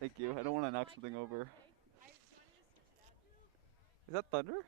Thank you. I don't want to knock something over. Is that thunder?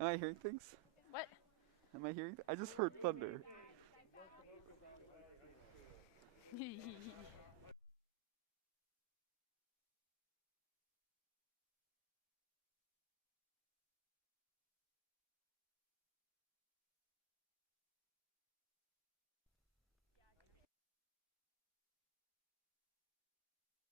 Am I hearing things? What? Am I hearing? I just heard thunder.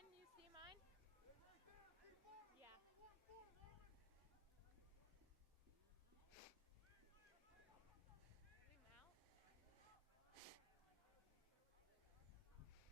Can you see mine? Yeah. Zoom out.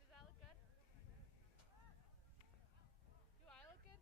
Does that look good? Do I look good?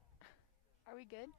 Are we good?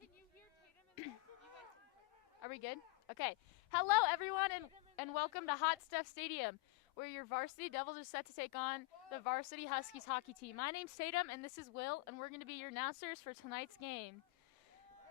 Can you hear Tatum and you guys can. Are we good? Okay. Hello, everyone, and welcome to Hot Stuff Stadium. where your Varsity Devils are set to take on the Varsity Huskies hockey team. My name's Tatum, and this is Will, and we're going to be your announcers for tonight's game.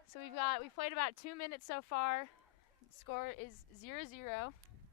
So we've played about 2 minutes so far. Score is 0-0.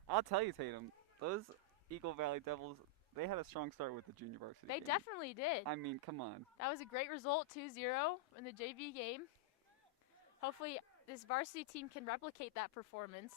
I'll tell you, Tatum, those Eagle Valley Devils, they had a strong start with the junior varsity They game. definitely did. I mean, come on. That was a great result, 2-0 in the JV game. Hopefully this varsity team can replicate that performance.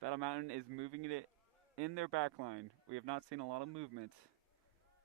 Battle Mountain is moving it in their back line. We have not seen a lot of movement,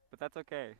but that's okay.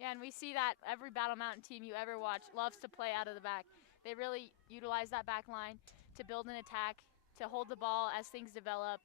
Yeah, and we see that every Battle Mountain team you ever watch loves to play out of the back. They really utilize that back line to build an attack, to hold the ball as things develop.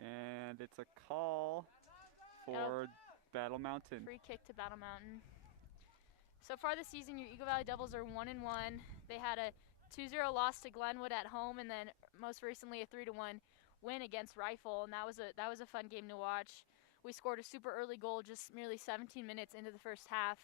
And it's a call for Battle Mountain. Free kick to Battle Mountain. So far this season, your Eagle Valley Devils are 1-1. They had a 2-0 loss to Glenwood at home, and then most recently a 3-1 win against Rifle, and that was a fun game to watch. We scored a super early goal just merely 17 minutes into the first half.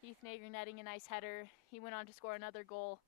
Heath Nager netting a nice header. He went on to score another goal.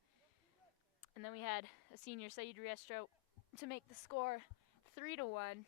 And then we had a senior, Saeed Riestro, to make the score 3-1.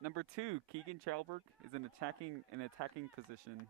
Number 2, Keegan Chalberg is in attacking position.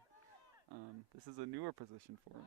This is a newer position for him.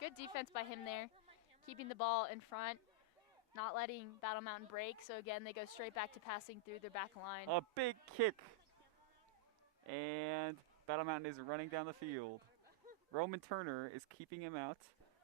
Good defense by him there, keeping the ball in front, not letting Battle Mountain break. So again, they go straight back to passing through their back line. A big kick. And Battle Mountain is running down the field. Roman Turner is keeping him out.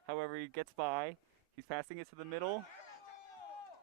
However, he gets by. He's passing it to the middle.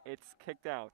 It's kicked out.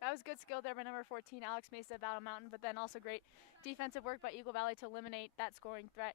That was good skill there by number 14, Alex Mesa of Battle Mountain, but then also great defensive work by Eagle Valley to eliminate that scoring threat.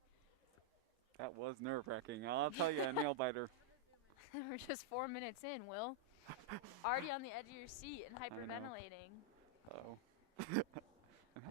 That was nerve-wracking. I'll tell you, a nail-biter. We're just 4 minutes in, Will. Already on the edge of your seat and hyperventilating. Uh-oh.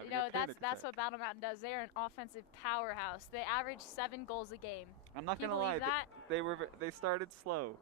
You know, that's what Battle Mountain does. They're an offensive powerhouse. They average 7 goals a game. I'm not going to lie. They started slow.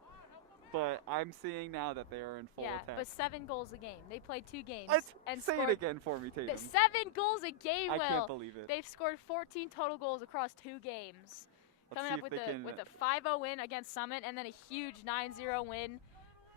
But I'm seeing now that they are in full attack. Yeah, but 7 goals a game. They played 2 games. And say it again for me, Tatum. 7 goals a game, Will. I can't believe it. They've scored 14 total goals across 2 games. Let's Coming up with a 5-0 win against Summit and then a huge 9-0 win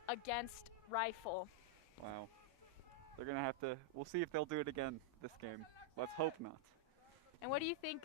against Rifle. Wow. They're going to have to – we'll see if they'll do it again this game. Let's hope not. And what do you think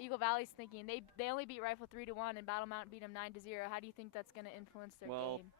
Eagle Valley's thinking? They only beat Rifle 3-1 and Battle Mountain beat them 9-0. How do you think that's going to influence their game?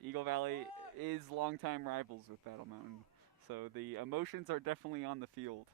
Eagle Valley is longtime rivals with Battle Mountain. So the emotions are definitely on the field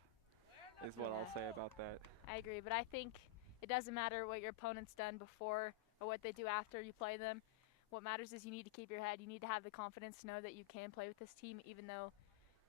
is what I'll say about that. I agree, but I think – it doesn't matter what your opponent's done before or what they do after you play them. What matters is you need to keep your head. You need to have the confidence to know that you can play with this team even though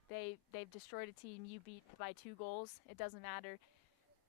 they've destroyed a team you beat by 2 goals. It doesn't matter.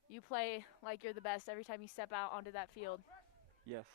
You play like you're the best every time you step out onto that field. Yes.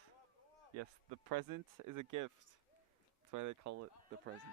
Yes, the present is a gift. That's why they call it the present.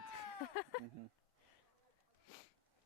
Mm-hmm.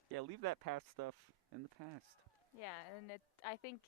Yeah, leave that past stuff in the past. Yeah, and I think,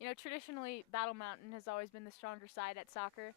you know, traditionally Battle Mountain has always been the stronger side at soccer.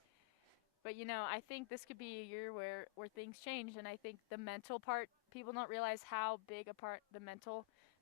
But, you know, I think this could be a year where things change. And I think the mental part, people don't realize how big a part the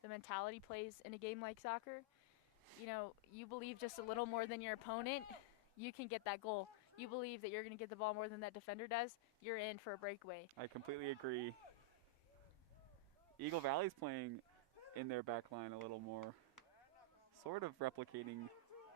mentality plays in a game like soccer. You know, you believe just a little more than your opponent, you can get that goal. You believe that you're going to get the ball more than that defender does, you're in for a breakaway. I completely agree. Eagle Valley's playing in their back line a little more, sort of replicating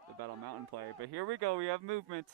the Battle Mountain play. But here we go, we have movement.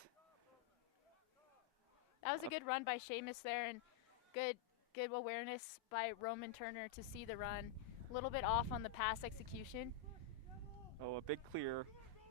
That was a good run by Seamus there, and good awareness by Roman Turner to see the run. A little bit off on the pass execution. Oh, a big clear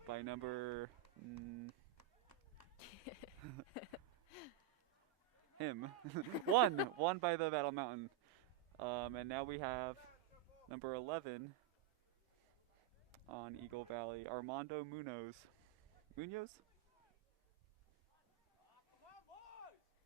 by number him. one by the Battle Mountain. And now we have number 11 on Eagle Valley, Armando Munoz. Munoz?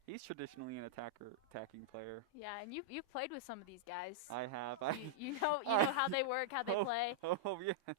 He's traditionally an attacking player. Yeah, and you've played with some of these guys. I have. You know how they work, how they play. Oh yeah.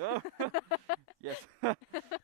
Oh. Yes.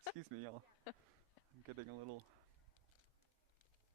Excuse me, y'all. I'm getting a little.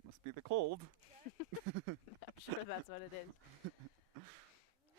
Must be the cold. I'm sure that's what it is.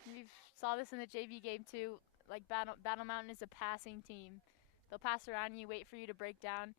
We saw this in the JV game too. Like Battle Mountain is a passing team. They'll pass around you, wait for you to break down,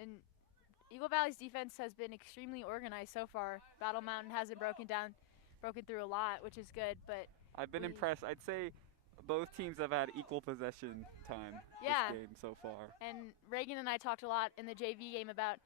and Eagle Valley's defense has been extremely organized so far. Battle Mountain hasn't broken through a lot, which is good. But I've been we- impressed. I'd say both teams have had equal possession time Yeah. this game so far. And Reagan and I talked a lot in the JV game about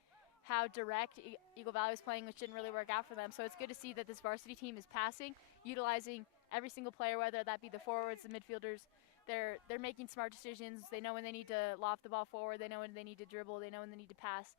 how direct Eagle Valley was playing, which didn't really work out for them. So it's good to see that this varsity team is passing, utilizing every single player, whether that be the forwards, the midfielders. They're making smart decisions. They know when they need to loft the ball forward. They know when they need to dribble. They know when they need to pass.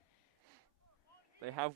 They have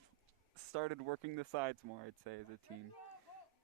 started working the sides more, I'd say, as a team.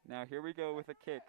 Now here we go with a kick.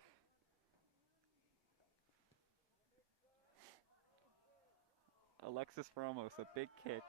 Alexis Ramos, a big kick.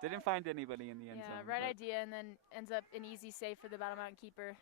Didn't find anybody in the end Yeah, zone. right but idea, and then ends up an easy save for the Battle Mountain keeper. And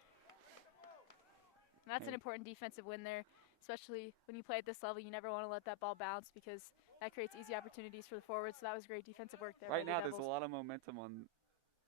that's an Hey. important defensive win there, especially when you play at this level. You never want to let that ball bounce because that creates easy opportunities for the forwards. So that was great defensive work there. Right by now, the there's a Devils. lot of momentum on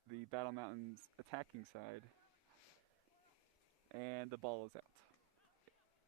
the Battle Mountain's attacking side. And the ball is out.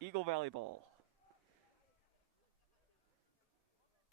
Eagle Valley ball.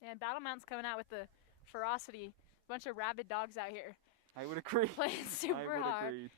And Battle Mountain's coming out with the ferocity. Bunch of rabid dogs out here I would agree. playing super I would hard. agree.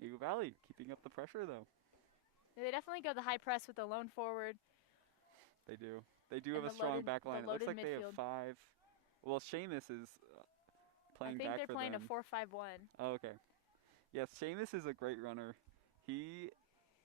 Eagle Valley keeping up the pressure, though. They definitely go the high press with the lone forward. They do. They do And have a the strong loaded- back the line. It looks loaded like they have midfield. 5. Well, Seamus is playing I think back they're for playing them. a 4-5-1. Oh, okay. Yes, Seamus is a great runner. He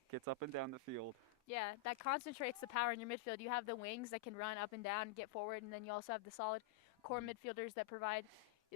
gets up and down the field. Yeah, that concentrates the power in your midfield. You have the wings that can run up and down and get forward, and then you also have the solid core midfielders that provide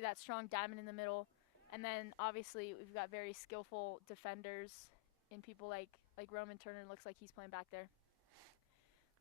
that strong diamond in the middle. And then obviously we've got very skillful defenders in people like Roman Turner. Looks like he's playing back there.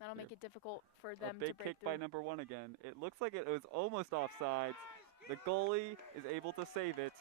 That'll make it difficult for A them to big break kick through. by number 1 again. It looks like it was almost offsides. The goalie is able to save it.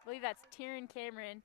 I believe that's Tyrion Cameron.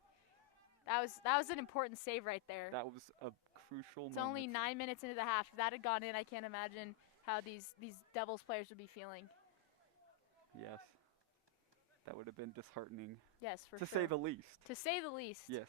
That was an important save right there. That was a crucial It's moment. only 9 minutes into the half. If that had gone in, I can't imagine how these Devils players would be feeling. Yes. That would have been disheartening, Yes, for to sure. say the least. To say the least. Yes.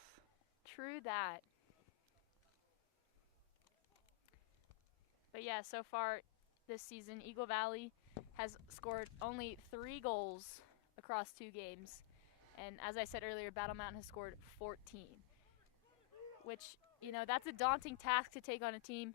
True that. But yeah, so far this season, Eagle Valley has scored only 3 goals across 2 games. And as I said earlier, Battle Mountain has scored 14. Which, that's a daunting task to take on a team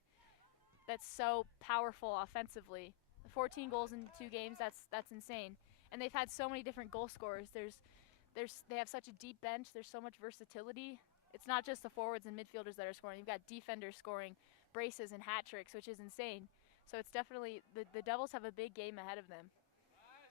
that's so powerful offensively. 14 goals in 2 games, that's insane. And they've had so many different goal scorers. They have such a deep bench. There's so much versatility. It's not just the forwards and midfielders that are scoring. You've got defenders scoring braces and hat tricks, which is insane. So it's definitely, the Devils have a big game ahead of them.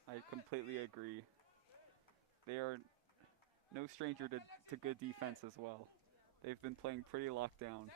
I completely agree. They are no stranger to good defense as well. They've been playing pretty locked down,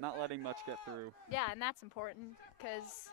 not letting much get through. Yeah, and that's important because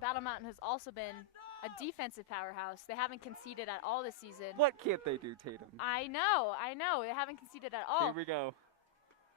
Battle Mountain has also been a defensive powerhouse. They haven't conceded at all this season. What can't they do, Tatum? I know. They haven't conceded at all. Here we go.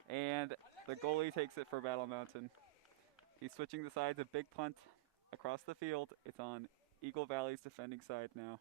And the goalie takes it for Battle Mountain. He's switching the sides, a big punt across the field. It's on Eagle Valley's defending side now.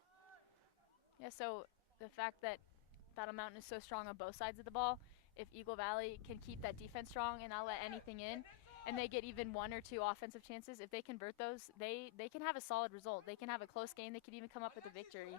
Yeah, so the fact that Battle Mountain is so strong on both sides of the ball, if Eagle Valley can keep that defense strong and not let anything in, and they get even 1 or 2 offensive chances, if they convert those, they can have a solid result. They can have a close game. They could even come up with a victory.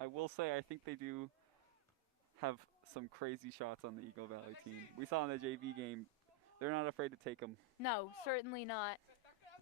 I will say I think they do have some crazy shots on the Eagle Valley team. We saw in the JV game, they're not afraid to take them. No, certainly not.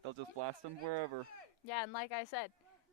They'll just blast them wherever. Yeah, and like I said,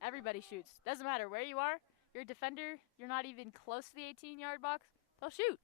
everybody shoots. Doesn't matter where you are. You're a defender. You're not even close to the 18-yard box. They'll shoot.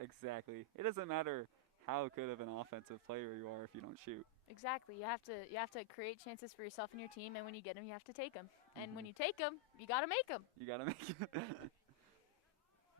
Exactly. It doesn't matter how good of an offensive player you are if you don't shoot. Exactly. You have to create chances for yourself and your team, and when you get them, you have to take them. And when you take them, you got to make them. You got to make it.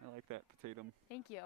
I like that, Tatum. Thank you.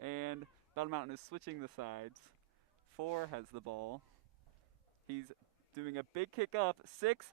And Battle Mountain is switching the sides. 4 has the ball. He's doing a big kick up. 6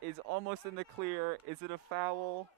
is almost in the clear. Is it a foul?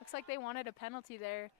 Looks like they wanted a penalty there.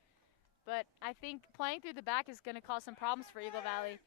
But I think playing through the back is going to cause some problems for Eagle Valley.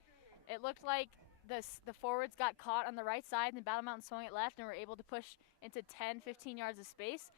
It looked like the forwards got caught on the right side, and then Battle Mountain swung it left and were able to push into 10, 15 yards of space,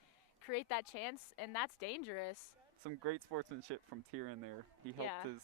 create that chance, and that's dangerous. Some great sportsmanship from Tyrion there. He helped Yeah. his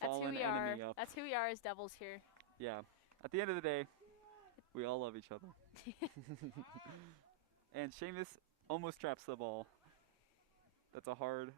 fallen enemy up. That's who we are as Devils here. Yeah. At the end of the day, We all love each other. And Seamus almost traps the ball. That's a hard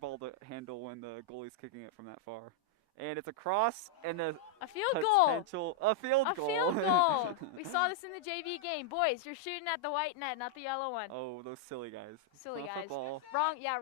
ball to handle when the goalie's kicking it from that far. And it's a cross and a A field goal. potential a field A goal. field goal. We saw this in the JV game. Boys, you're shooting at the white net, not the yellow one. Oh, those silly guys. Silly It's not guys. Football.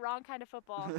Wrong kind of football.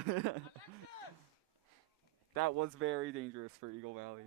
That was very dangerous for Eagle Valley.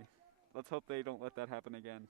Let's hope they don't let that happen again.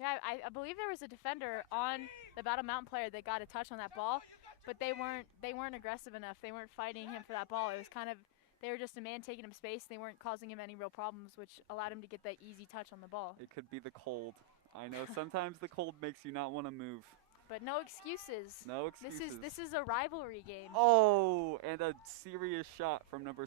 Yeah, I believe there was a defender on the Battle Mountain player that got a touch on that ball, but they weren't aggressive enough. They weren't fighting him for that ball. It was kind of, they were just a man taking him space. They weren't causing him any real problems, which allowed him to get that easy touch on the ball. It could be the cold. I know sometimes the cold makes you not want to move. But no excuses. No excuses. This is a rivalry game. Oh, and a serious shot from number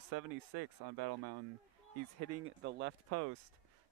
76 on Battle Mountain. He's hitting the left post.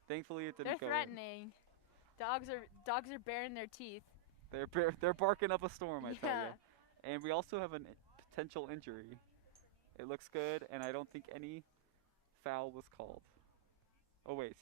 Thankfully, it didn't go They're threatening. Dogs are baring their teeth. They're barking up a storm, I tell Yeah. you. And we also have a potential injury. It looks good, and I don't think any foul was called. Oh wait,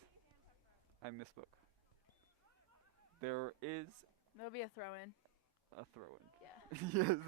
I misspoke. There is There'll be a throw-in. a throw-in. Yeah. Yes.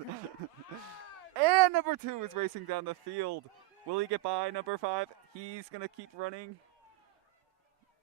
And number 2 is racing down the field. Will he get by number 5? He's gonna keep running.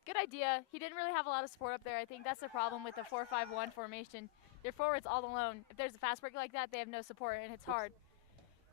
Good idea. He didn't really have a lot of support up there. I think that's the problem with the 4-5-1 formation. Their forwards all alone. If there's a fast break like that, they have no support, and it's hard.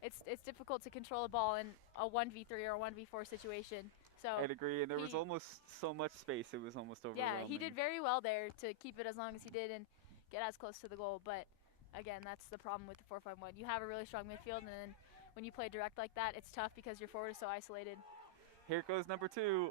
It's difficult to control a ball in a 1v3 or a 1v4 situation. So I'd agree, and there was almost so much space, it was almost overwhelming. yeah, he did very well there to keep it as long as he did and get as close to the goal. But again, that's the problem with the 4-5-1. You have a really strong midfield, and then when you play direct like that, it's tough because your forward is so isolated. Here goes number 2,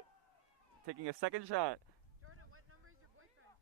taking a second shot. Jordan, what number is your boyfriend?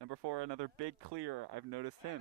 Number 4, another big clear. I've noticed him.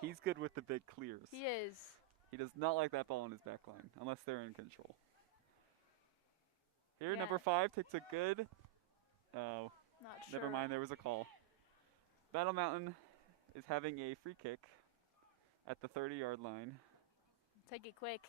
He's good with the big clears. He is. He does not like that ball in his back line, unless they're in control. Here, Yeah. number 5 takes a good. Oh, Not sure. never mind, there was a call. Battle Mountain is having a free kick at the 30-yard line. Take it quick.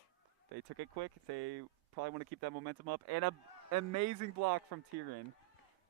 They took it quick. They probably want to keep that momentum up. And an amazing block from Tyrion.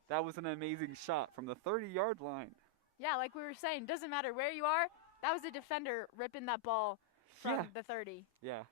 That was an amazing shot from the 30-yard line. Yeah, like we were saying, doesn't matter where you are. That was a defender ripping that ball from Yeah. the 30. Yeah.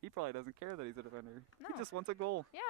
He probably doesn't care that he's a defender. No. He just wants a goal. Yeah.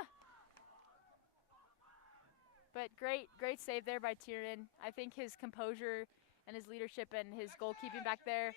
But great save there by Tyrion. I think his composure and his leadership and his goalkeeping back there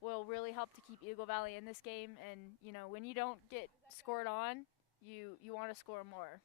will really help to keep Eagle Valley in this game. And, you know, when you don't get scored on, you want to score more.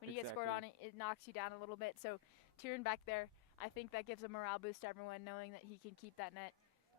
When you get scored on, it knocks you down a little bit. So Tyrion back there, I think that gives a morale boost to everyone knowing that he can keep that net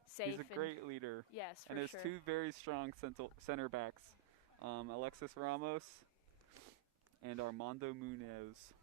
safe. He's a great leader. Yes, for And there's sure. 2 very strong center backs, Alexis Ramos and Armando Munoz.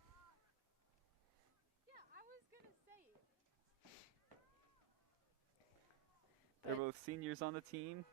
Yeah, I was gonna say. They're But- both seniors on the team,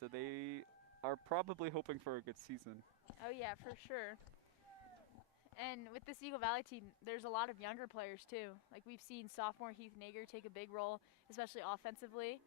so they are probably hoping for a good season. Oh yeah, for sure. And with this Eagle Valley team, there's a lot of younger players too. Like we've seen sophomore Heath Nager take a big role, especially offensively.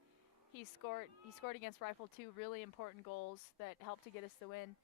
He scored against Rifle 2 really important goals that helped to get us the win.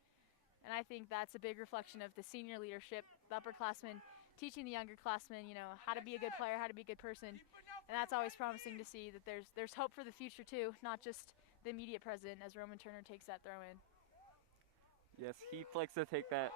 And I think that's a big reflection of the senior leadership, the upperclassmen teaching the younger classmen, you know, how to be a good player, how to be a good person. And that's always promising to see that there's hope for the future too, not just the immediate present as Roman Turner takes that throw in. Yes, Heath likes to take that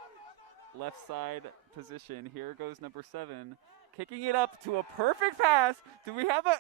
left side position. Here goes number 7, kicking it up to a perfect pass. Do we have a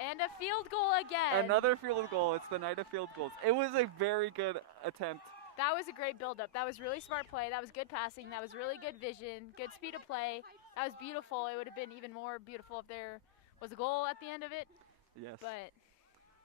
And a field goal again. another field goal? It's the night of field goals. It was a very good attempt. That was a great build-up. That was really smart play. That was good passing. That was really good vision, good speed of play. That was beautiful. It would have been even more beautiful if there was a goal at the end of it. Yes. But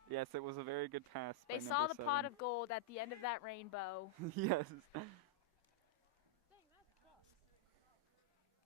Yes, it was a very good pass. they by saw number the pot 7. of gold at the end of that rainbow. Yes.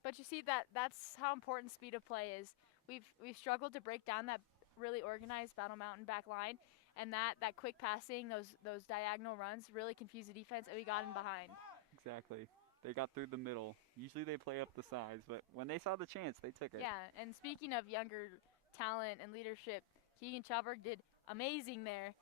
But you see that's how important speed of play is. We've struggled to break down that really organized Battle Mountain back line, and that quick passing, those diagonal runs really confused the defense, and we got in behind. Exactly. They got through the middle. Usually they play up the sides, but when they saw the chance, they took it. Yeah, and speaking of younger talent and leadership, Keegan Chalberg did amazing there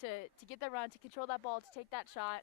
to get the run, to control that ball, to take that shot.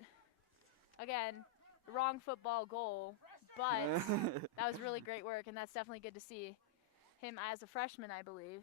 Again, wrong football goal, but that was really great work, and that's definitely good to see him as a freshman, I believe.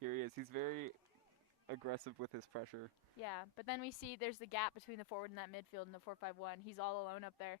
Here he is. He's very aggressive with his pressure. Yeah, but then we see there's the gap between the forward and that midfield in the 4-5-1. He's all alone up there,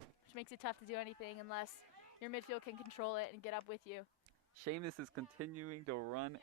which makes it tough to do anything unless your midfield can control it and get up with you. Seamus is continuing to run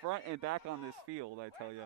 front and back on this field, I tell you.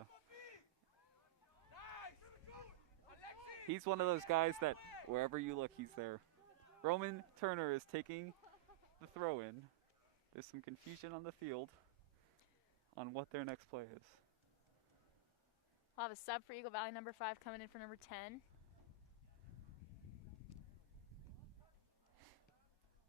He's one of those guys that wherever you look, he's there. Roman Turner is taking the throw in. There's some confusion on the field on what their next play is. We'll have a sub for Eagle Valley, number 5 coming in for number 10.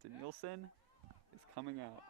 Danielson is coming out.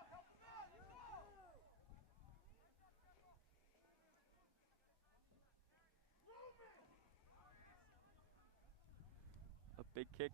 A big kick.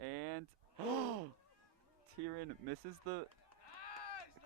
And Tyrion misses the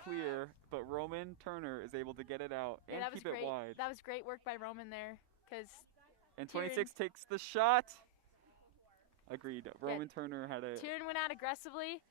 clear, but Roman Turner is able to get it out Yeah, and that was keep great. it wide. That was great work by Roman there, because And 26 takes the shot. Agreed. Roman Turner had a... Tyrion went out aggressively,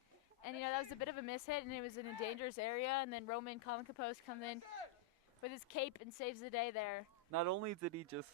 and that was a bit of a mishit, and it was in a dangerous area, and then Roman, calm and composed, comes in with his cape and saves the day there. Not only did he just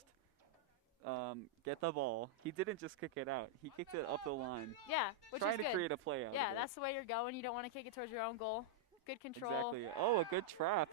get the ball, he didn't just kick it out. He kicked it up the line. Yeah, which trying is to good. create a play out Yeah, of it. that's the way you're going. You don't want to kick it towards your own goal. Good control. Exactly. Oh, a good trap.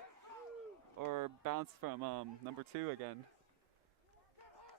Or bounce from number 2 again.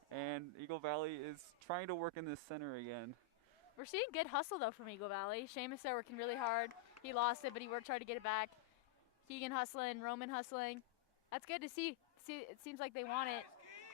And Eagle Valley is trying to work in this center again. We're seeing good hustle, though, from Eagle Valley. Seamus there working really hard. He lost it, but he worked hard to get it back. Keegan hustling, Roman hustling. That's good to see. It seems like they want it.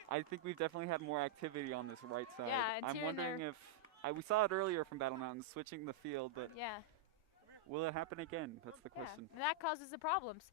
I think we've definitely had more activity on this right side. Yeah, and I'm Tyrion wondering there- if... we saw it earlier from Battle Mountain, switching the field, but Yeah. will it happen again? That's the question. Yeah, and that causes the problems.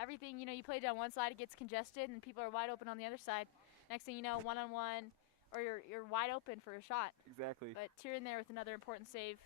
Everything, you play down one side, it gets congested, and people are wide open on the other side. Next thing you know, one-on-one, or you're wide open for a shot. Exactly. But Tyrion there with another important save.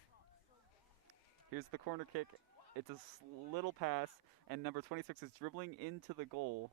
Here's the corner kick. It's a little pass, and number 26 is dribbling into the goal.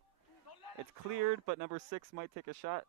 It's cleared, but number 6 might take a shot.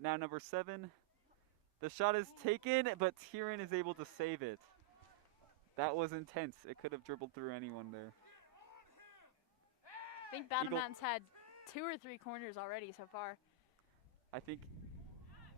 Now number 7. The shot is taken, but Tyrion is able to save it. That was intense. It could have dribbled through anyone there. I think Battle Mountain's had 2 or 3 corners already so far. I think,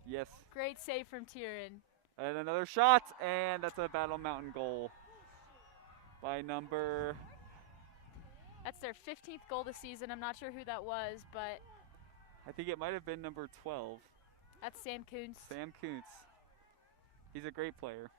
yes. Great save from Tyrion. And another shot, and that's a Battle Mountain goal by number... That's their 15th goal this season. I'm not sure who that was, but... I think it might have been number 12. That's Sam Kuntz. Sam Kuntz. He's a great player.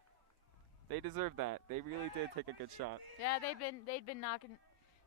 They deserve that. They really did take a good shot. Yeah, they'd been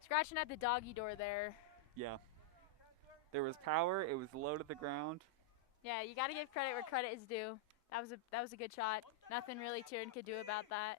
scratching at the doggy door there. Yeah. There was power. It was low to the ground. Yeah, you got to give credit where credit is due. That was a good shot. Nothing really Tyrion could do about that.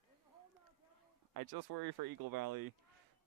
I just worry for Eagle Valley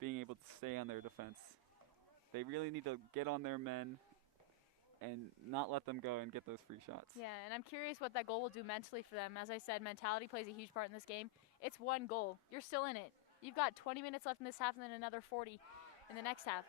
being able to stay on their defense. They really need to get on their men and not let them go and get those free shots. Yeah, and I'm curious what that goal will do mentally for them. As I said, mentality plays a huge part in this game. It's one goal. You're still in it. You've got 20 minutes left in this half and then another 40 in the next half.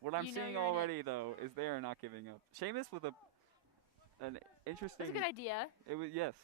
What I'm You know seeing you're in it. already, though, is they are not giving up. Seamus with an interesting... That's a good idea. It was, yes.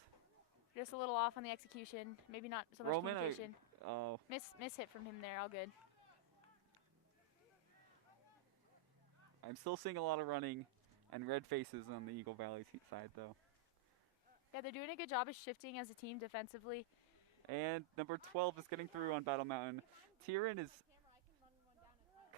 Just a little off on the execution. Maybe not so much Roman, communication. Oh, Miss hit from him there. All good. I'm still seeing a lot of running and red faces on the Eagle Valley side, though. Yeah, they're doing a good job of shifting as a team defensively. And number 12 is getting through on Battle Mountain. Tyrion is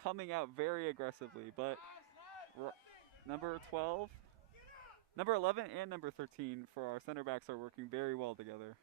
coming out very aggressively, but number 12, number 11, and number 13 for our center backs are working very well together.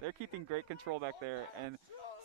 They're keeping great control back there, and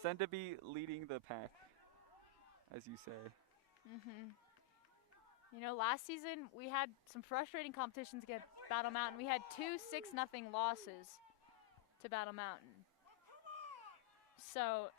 Sendabi leading the pack, as you say. Last season we had some frustrating competitions against Battle Mountain. We had 2 6-0 losses to Battle Mountain. So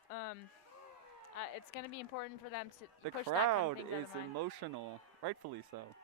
it's going to be important for them to The push crowd that kind of things out is of mind. emotional, rightfully so.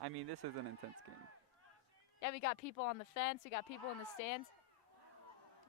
I mean, this is an intense game. Yeah, we got people on the fence. We got people in the stands.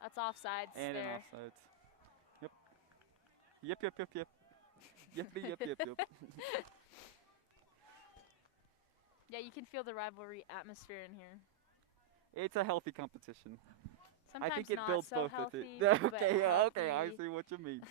That's offsides And there. in offsides. Yep. Yep. Yippity, yep. Yeah, you can feel the rivalry atmosphere in here. It's a healthy competition. I Sometimes think it not builds so both healthy. with it. but Okay, yeah, okay, I healthy. see what you mean.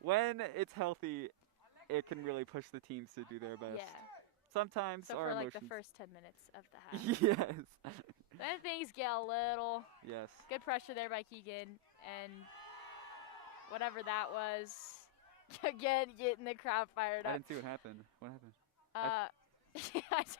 When it's healthy, it can really push the teams to do their best. Yeah. Sometimes So our for like the emotions. first 10 minutes of the half. Yes. Then things get a little Yes. good pressure there by Keegan and whatever that was. Again, getting the crowd fired I up. didn't see what happened. What happened? Uh,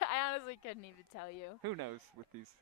I honestly couldn't even tell you. Who knows with these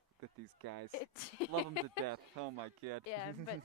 guys? It Love them to death. Oh my god. Yeah, but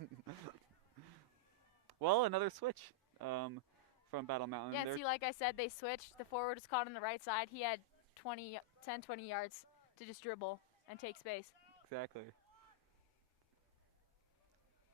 Well, another switch from Battle Mountain. yeah, They're see, like I said, they switched. The forward was caught on the right side. He had 10, 20 yards to just dribble and take space. exactly.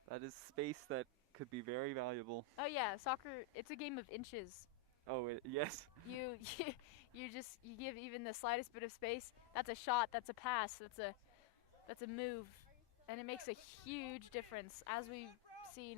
That is space that could be very valuable. Oh yeah, soccer. It's a game of inches. Oh, yes. You you give even the slightest bit of space. That's a shot. That's a pass. That's a move, and it makes a huge difference. As we've seen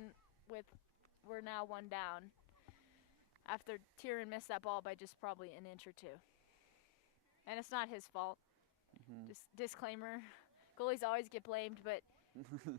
with, we're now one down after Tyrion missed that ball by just probably an inch or two, and it's not his fault. Mhm. Just disclaimer: goalies always get blamed, but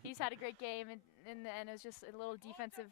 he's had a great game, and in the end, it was just a little defensive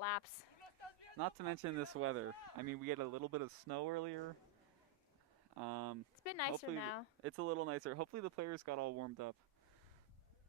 lapse. Not to mention this weather. I mean, we had a little bit of snow earlier. It's been nicer Hopefully now, it's a little nicer. Hopefully the players got all warmed up.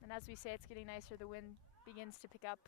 and as we say, it's getting nicer. The wind begins to pick up.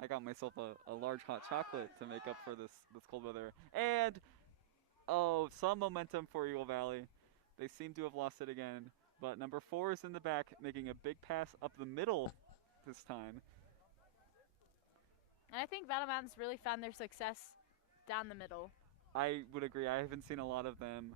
I got myself a large hot chocolate to make up for this cold weather. And oh, some momentum for Eagle Valley. They seem to have lost it again. But number 4 is in the back, making a big pass up the middle this time. And I think Battle Mountains really found their success down the middle. I would agree. I haven't seen a lot of them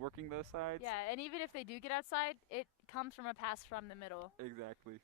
working those sides. Yeah, and even if they do get outside, it comes from a pass from the middle. Exactly.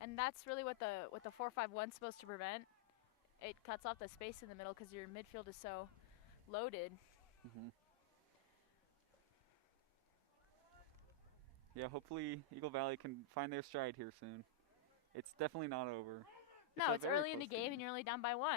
And that's really what the 4-5-1 is supposed to prevent. It cuts off the space in the middle because your midfield is so loaded. Hmm. Yeah, hopefully Eagle Valley can find their stride here soon. It's definitely not over. No, a it's very early in the close game and you're only down by 1.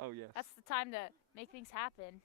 Oh, yes. That's the time to make things happen.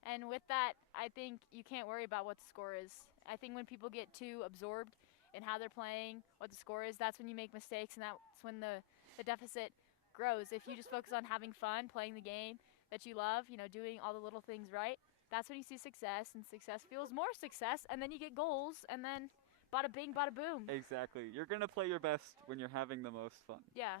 And with that, I think you can't worry about what the score is. I think when people get too absorbed in how they're playing, what the score is, that's when you make mistakes, and that's when the deficit grows. If you just focus on having fun, playing the game that you love, doing all the little things right, that's when you see success, and success fuels more success, and then you get goals, and then bada bing, bada boom. Exactly. You're going to play your best when you're having the most fun. Yeah.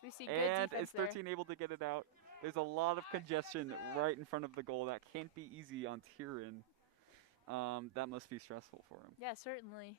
So we see good And defense is 13 able to get it out? There's a lot of congestion right in front of the goal. That can't be easy on Tyrion. That must be stressful for him. there. Yeah, certainly.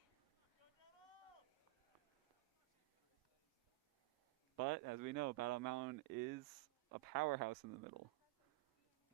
But as we know, Battle Mountain is a powerhouse in the middle.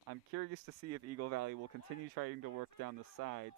I'm curious to see if Eagle Valley will continue trying to work down the sides.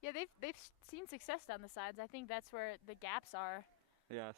Yeah, they've seen success down the sides. I think that's where the gaps are. Yes.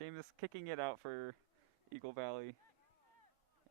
Seamus kicking it out for Eagle Valley.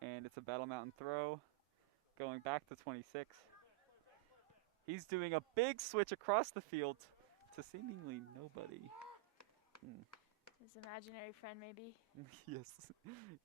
And it's a Battle Mountain throw. Going back to 26. He's doing a big switch across the field to seemingly nobody. His imaginary friend, maybe. Yes.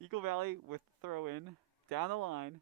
Eagle Valley with throw in down the line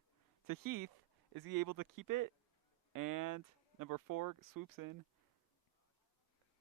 to Heath. Is he able to keep it? And number 4 swoops in.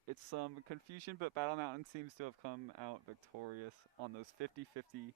It's some confusion, but Battle Mountain seems to have come out victorious on those 50-50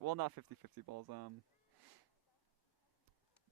well, not 50-50 balls.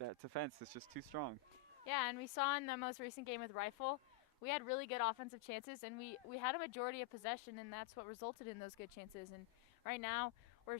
That defense is just too strong. Yeah, and we saw in the most recent game with Rifle, we had really good offensive chances, and we had a majority of possession, and that's what resulted in those good chances. And right now, we're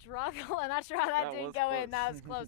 struggling. I'm not sure how that didn't go in. That was close.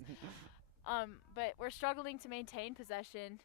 But we're struggling to maintain possession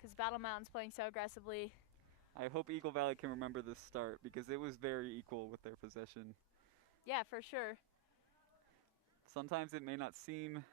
because Battle Mountain's playing so aggressively. I hope Eagle Valley can remember this start because it was very equal with their possession. Yeah, for sure. Sometimes it may not seem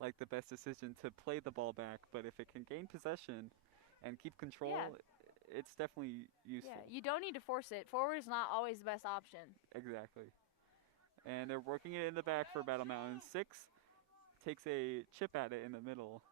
like the best decision to play the ball back, but if it can gain possession and keep control, it's definitely useful. Yeah, you don't need to force it. Forward is not always the best option. Exactly. And they're working it in the back for Battle Mountain. 6 takes a chip at it in the middle.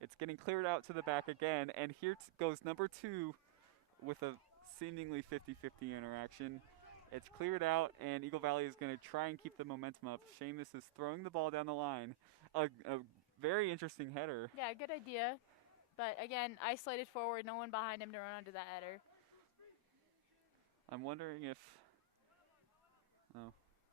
It's getting cleared out to the back again, and here goes number 2 with a seemingly 50-50 interaction. It's cleared out, and Eagle Valley is going to try and keep the momentum up. Seamus is throwing the ball down the line. A very interesting header. Yeah, good idea. But again, isolated forward, no one behind him to run onto that header. I'm wondering if. Oh.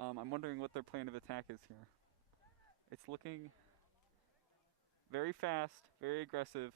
I'm wondering what their plan of attack is here. It's looking very fast, very aggressive,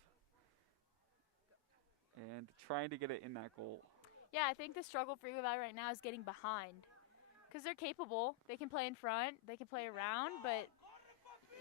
and trying to get it in that goal. Yeah, I think the struggle for Eagle Valley right now is getting behind. Because they're capable. They can play in front. They can play around. But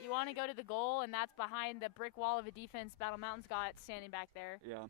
you want to go to the goal, and that's behind the brick wall of a defense Battle Mountain's got standing back there. Yeah.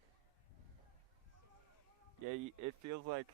Yeah, it feels like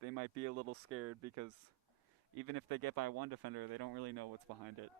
they might be a little scared because even if they get by one defender, they don't really know what's behind it.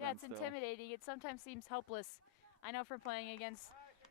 Yeah, it's still. intimidating. It sometimes seems hopeless. I know from playing against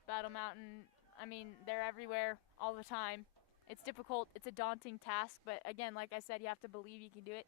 Battle Mountain, I mean, they're everywhere all the time. It's difficult. It's a daunting task. But again, like I said, you have to believe you can do it.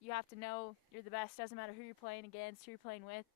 You have to know you're the best. Doesn't matter who you're playing against, who you're playing with.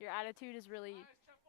Your attitude is really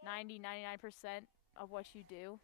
90, 99% of what you do.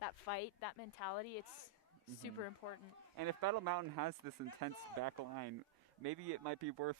That fight, that mentality, it's super important. And if Battle Mountain has this intense back line, maybe it might be worth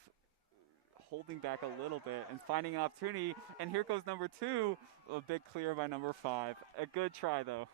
holding back a little bit and finding an opportunity. And here goes number 2, a big clear by number 5. A good try, though.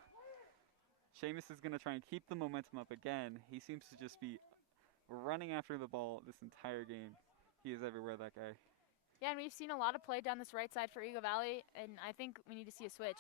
Seamus is going to try and keep the momentum up again. He seems to just be running after the ball this entire game. He is everywhere, that guy. Yeah, and we've seen a lot of play down this right side for Eagle Valley, and I think we need to see a switch.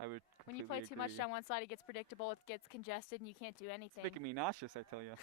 I would When you completely play too much agree. down one side, it gets predictable, it gets congested, and you can't do anything. It's making me nauseous, I tell you.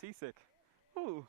Seasick. Ooh.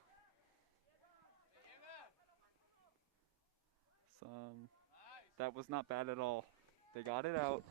That was not bad at all. They got it out.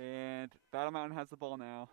And Battle Mountain has the ball now.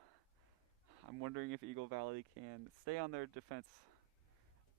I'm wondering if Eagle Valley can stay on their defense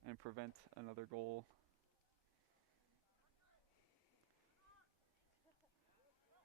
and prevent another goal.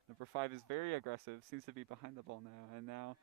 Number 5 is very aggressive, seems to be behind the ball now. And now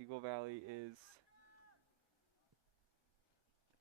Eagle Valley is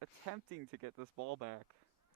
attempting to get this ball back.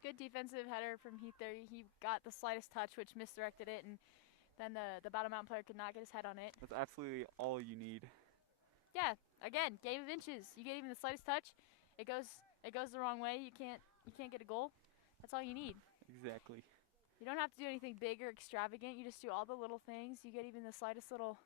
Good defensive header from Heath there. He got the slightest touch, which misdirected it, and then the Battle Mountain player could not get his head on it. That's absolutely all you need. Yeah, again, game of inches. You get even the slightest touch, it goes the wrong way. You can't get a goal. That's all you need. Exactly. You don't have to do anything big or extravagant. You just do all the little things. You get even the slightest little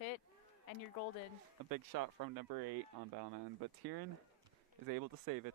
hit, and you're golden. A big shot from number 8 on Battle Mountain, but Tyrion is able to save it.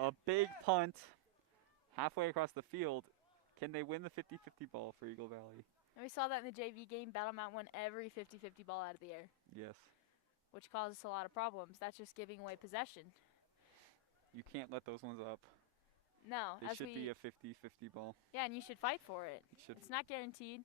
A big punt halfway across the field. Can they win the 50-50 ball for Eagle Valley? And we saw that in the JV game. Battle Mountain won every 50-50 ball out of the air, Yes. which causes a lot of problems. That's just giving away possession. You can't let those ones up. No, They should be a 50-50 ball. yeah, and you should fight for it. It should. It's not guaranteed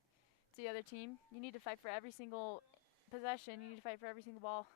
to the other team. You need to fight for every single possession. You need to fight for every single ball.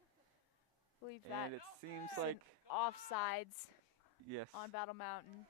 I believe that And it seems some like, offsides yes, on Battle Mountain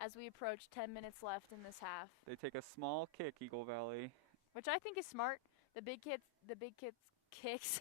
as we approach 10 minutes left in this half, they take a small kick, Eagle Valley. which I think is smart. The big kids kicks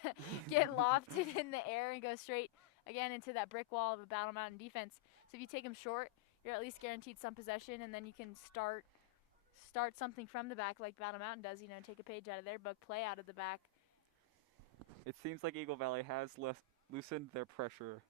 get lofted in the air and go straight again into that brick wall of a Battle Mountain defense. So if you take them short, you're at least guaranteed some possession, and then you can start something from the back like Battle Mountain does. You know, take a page out of their book, play out of the back. It seems like Eagle Valley has loosened their pressure.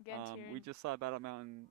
Again, We Tyrion. just saw Battle Mountain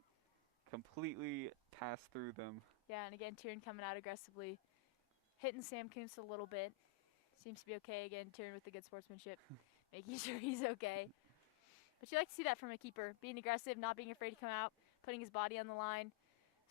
completely pass through them. Yeah, and again, Tyrion coming out aggressively, hitting Sam Kuntz a little bit. Seems to be okay again. Tyrion with the good sportsmanship, making sure he's okay. But you like to see that from a keeper, being aggressive, not being afraid to come out, putting his body on the line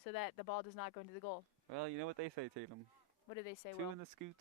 so that the ball does not go into the goal. Well, you know what they say, Tatum. What do they say, 2 Will? in the scoot,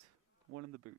1 in the booth.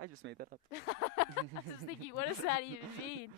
I just made that up. I was just thinking, what does that even mean?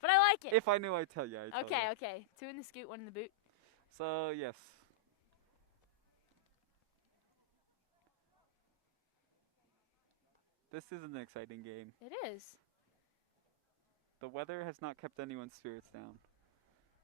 But I like it. If I knew, I'd tell you. Okay. 2 in the scoot, 1 in the boot. So, yes. This is an exciting game. It is. The weather has not kept anyone's spirits down.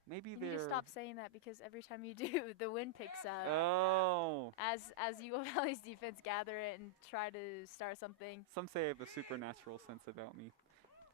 Maybe You need to they're... stop saying that because every time you do, the wind picks up. Oh. As Eagle Valley's defense gather it and try to start something. Some say I have a supernatural sense about me.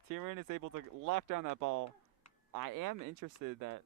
Tyrion is able to lock down that ball. I am interested that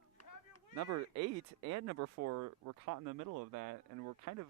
number 8 and number 4 were caught in the middle of that and were kind of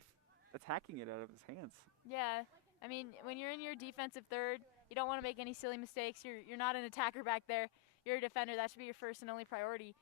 attacking it out of his hands. Yeah, I mean, when you're in your defensive third, you don't want to make any silly mistakes. You're not an attacker back there. You're a defender. That should be your first and only priority.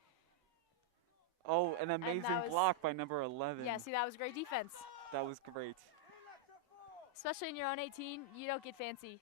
Oh, an amazing was- block by number 11. Yeah, see, that was great defense. That was great. Especially in your own 18, you don't get fancy.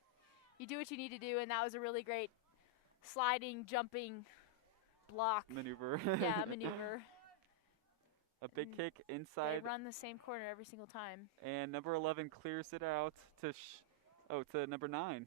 You do what you need to do, and that was a really great sliding, jumping block. Maneuver. Yeah, maneuver. A big And kick They inside, run the same corner every single time. and number 11 clears it out to to number 9.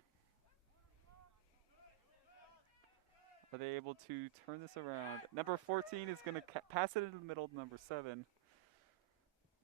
Are they able to turn this around? Number 14 is going to pass it into the middle to number 7.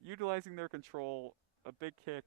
Utilizing their control, a big kick,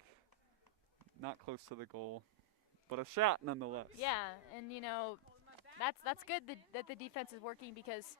not close to the goal, but a shot nonetheless. Yeah, and that's good that the defense is working because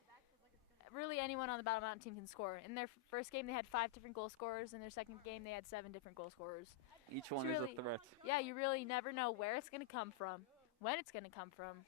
really anyone on the Battle Mountain team can score. In their first game, they had 5 different goal scorers. In their second game, they had 7 different goal scorers. Each one is really- a threat. Yeah, you really never know where it's going to come from, when it's going to come from,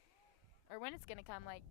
or when it's going to come. Like,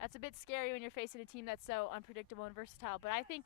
that's a bit scary when you're facing a team that's so unpredictable and versatile. But I think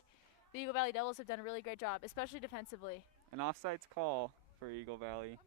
the Eagle Valley Devils have done a really great job, especially defensively. An offsides call for Eagle Valley.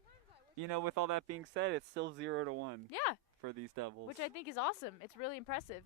With all that being said, it's still 0-1 Yeah, for these Devils. which I think is awesome. It's really impressive.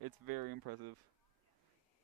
It's very impressive.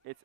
It's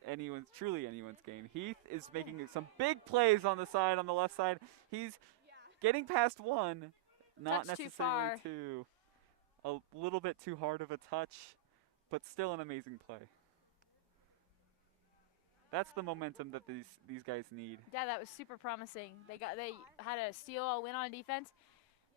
truly anyone's game. Heath is making some big plays on the left side. He's getting past one, not Touch too necessarily far. two. A little bit too hard of a touch, but still an amazing play. That's the momentum that these guys need. Yeah, that was super promising. They had a steal, a win on defense.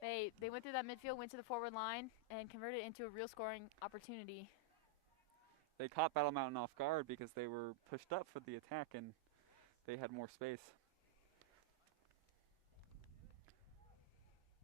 They went through that midfield, went to the forward line, and converted it into a real scoring opportunity. They caught Battle Mountain off guard because they were pushed up for the attack and they had more space.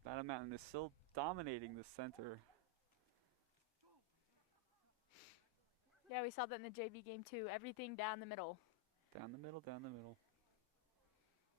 Battle Mountain is still dominating the center. Yeah, we saw that in the JV game too. Everything down the middle. Down the middle, down the middle.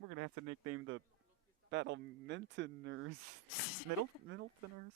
We're going to have to nickname the Battle Mintoners. Middletoners?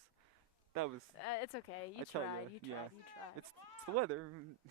That was, It's okay. You I tell tried. ya, You yeah. tried. You tried. it's the weather.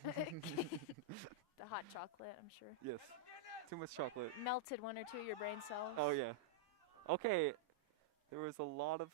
The hot chocolate, I'm sure. Yes, too much chocolate. Melted 1 or 2 of your brain cells. Oh yeah. Okay, there was a lot of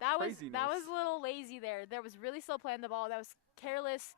That was craziness. a little lazy there. There was really slow playing the ball. That was careless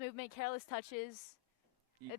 movement, careless touches.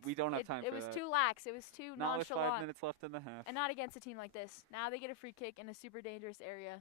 we don't have time It for was that. too lax. It was too Not with 5 nonchalant. minutes left in the half. And not against a team like this. Now they get a free kick in a super dangerous area.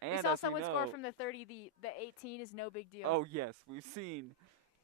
And We saw as someone know, score from the 30. The 18 is no big deal. Oh yes, we've seen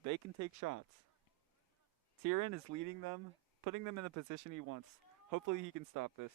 they can take shots. Tyrion is leading them, putting them in the position he wants. Hopefully he can stop this.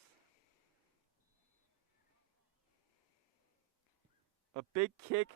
A big kick,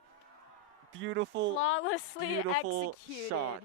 beautiful, flawlessly beautiful executed. shot.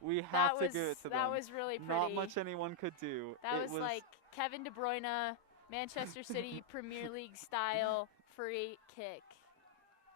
We That have to was give it to that them. was really pretty. Not much anyone could do. That It was like Kevin De Bruyne, Manchester City Premier League style free kick.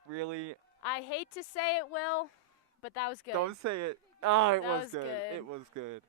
really. I hate to say it, Will, but that was good. Don't say it. Oh, it That was was good. good. It was good.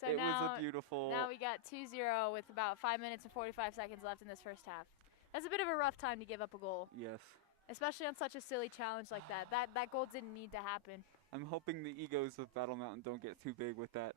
So It now, was a beautiful. now we got 2-0 with about 5 minutes and 45 seconds left in this first half. That's a bit of a rough time to give up a goal, Yes. especially on such a silly challenge like that. That goal didn't need to happen. I'm hoping the egos of Battle Mountain don't get too big with that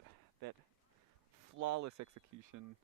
flawless execution.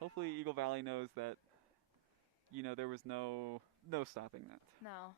Hopefully Eagle Valley knows that there was no stopping that. No,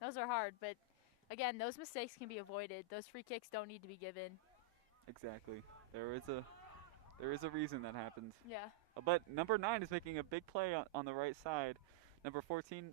those are hard, but again, those mistakes can be avoided. Those free kicks don't need to be given. Exactly. There is a reason that happened. Yeah. But number 9 is making a big play on the right side. Number 14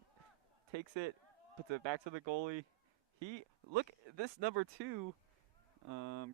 takes it, puts it back to the goalie. This number 2,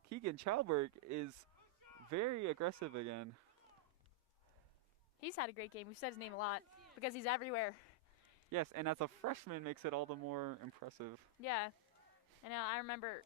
Keegan Chalberg, is very aggressive again. He's had a great game. We've said his name a lot because he's everywhere. Yes, and as a freshman makes it all the more impressive. Yeah. And I remember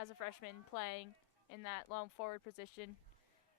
as a freshman playing in that lone forward position.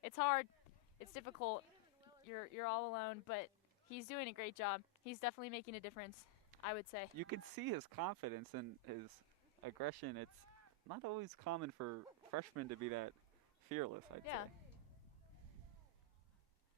It's hard. It's difficult. You're all alone, but he's doing a great job. He's definitely making a difference, I would say. You can see his confidence and his aggression. It's not always common for freshmen to be that fearless, I'd Yeah. say.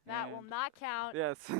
That will And- not count. Yes.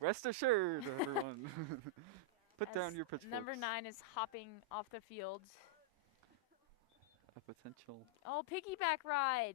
Rest assured, everyone. Put down as your pitchforks. Number 9 is hopping off the field. A potential. Oh, piggyback ride.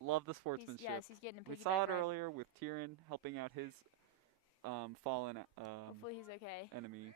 Love the sportsmanship. Yes, he's getting a We piggyback saw it ride. earlier with Tyrion helping out his fallen Hopefully he's okay. enemy.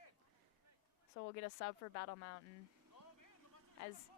So we'll get a sub for Battle Mountain. As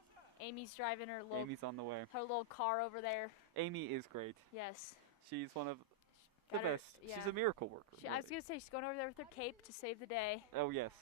Amy's driving Amy's on the way. her little car over there. Amy is great. Yes. She's one of the Got her- best. She's yeah. a miracle worker. I was really. gonna say she's going over there with her cape to save the day. Oh yes.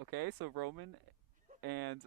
Okay, so Roman and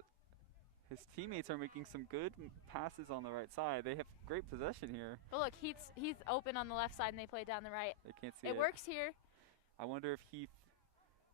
his teammates are making some good passes on the right side. They have great possession here. But look, Heath's open on the left side and they play down the right. They can't see It works here. I wonder if Heath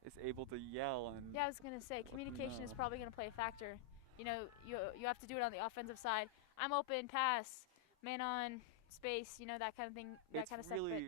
is able to yell and. Yeah, I was gonna say communication is probably gonna play a factor. You know, you have to do it on the offensive side. I'm open, pass, man on, space. You know, that kind of thing. That kind of stuff. It's But really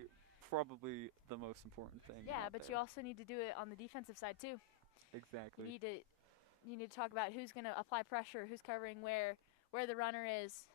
probably the most important thing. yeah, out but there. you also need to do it on the defensive side too. Exactly. You need to talk about who's going to apply pressure, who's covering where the runner is.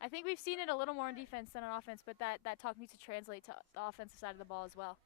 I think we've seen it a little more on defense than on offense, but that talk needs to translate to the offensive side of the ball as well.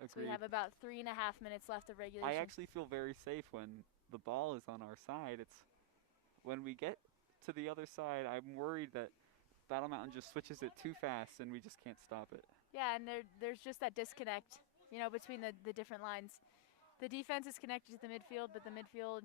So Agreed. we have about 3.5 minutes left of regulation. I actually feel very safe when the ball is on our side. It's when we get to the other side, I'm worried that Battle Mountain just switches it too fast and we just can't stop it. Yeah, and there's just that disconnect, you know, between the different lines. The defense is connected to the midfield, but the midfield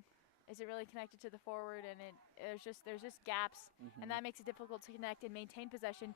isn't really connected to the forward, and there's just gaps, and that makes it difficult to connect and maintain possession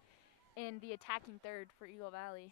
in the attacking third for Eagle Valley.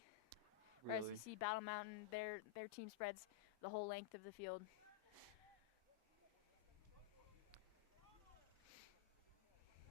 Whereas Really. you see Battle Mountain, their team spreads the whole length of the field.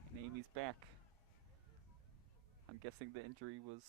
And Amy's back. I'm guessing the injury was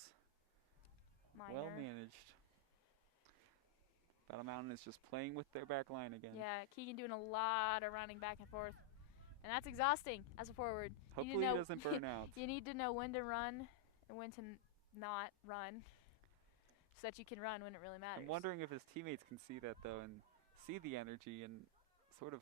well Minor. managed. Battle Mountain is just playing with their back line again. Yeah, Keegan doing a lot of running back and forth, and that's exhausting as a forward. Hopefully he doesn't burn out. You need to know when to run and when to not run, so that you can run when it really matters. I'm wondering if his teammates can see that though and see the energy and sort of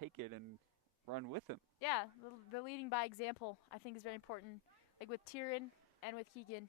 take it and run with him. Yeah, the leading by example I think is very important. Like with Tyrion and with Keegan,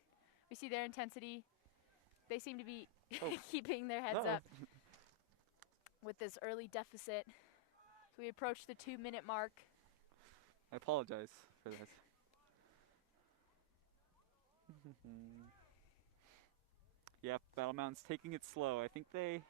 we see their intensity. They seem to be keeping their heads up with this early deficit. So we approach the 2-minute mark. I apologize for that. Yeah, Battle Mountain's taking it slow. I think they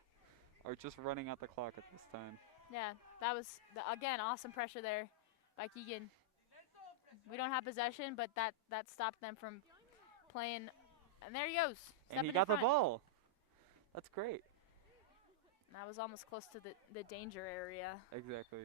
are just running out the clock at this time. Yeah, that was, again, awesome pressure there by Keegan. We don't have possession, but that stopped them from playing. And there he goes. And he stepping in got the front. ball. That's great. That was almost close to the danger area. Exactly.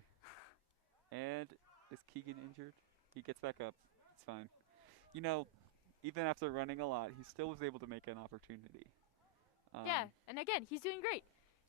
And is Keegan injured? He gets back up. It's fine. You know, even after running a lot, he still was able to make an opportunity. Yeah, and again, he's doing great.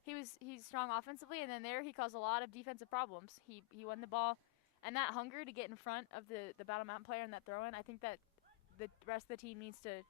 He's strong offensively, and then there he caused a lot of defensive problems. He won the ball, and that hunger to get in front of the Battle Mountain player and that throw-in, I think that the rest of the team needs to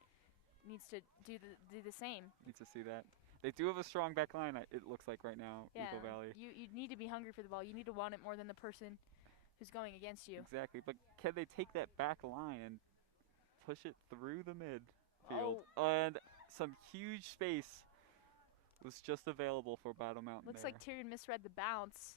do the same. Needs to see that. They do have a strong back line, it looks like right now, Yeah, Eagle Valley. you need to be hungry for the ball. You need to want it more than the person who's going against you. Exactly, but can they take that back line and push it through the midfield? And some huge space was just available for Battle Mountain. Looks there. like Tyrion misread the bounce,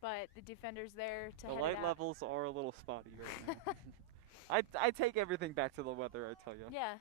but the defender's there to The head it light out. levels are a little spotty right now. I take everything back to the weather, I tell you. Yeah,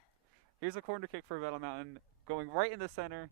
Here's a corner kick for Battle Mountain, going right in the center.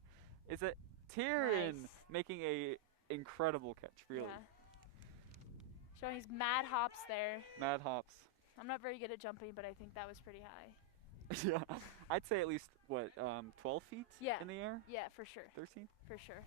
Is it Tyrion Nice. making a incredible catch? Really, yeah. Showing his mad hops there. mad hops. I'm not very good at jumping, but I think that was pretty high. Yeah, I'd say at least 12 feet Yeah. in the air. Yeah, for sure. 13. For sure.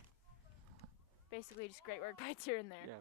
Basically, just great work by Tyrion there. Yeah,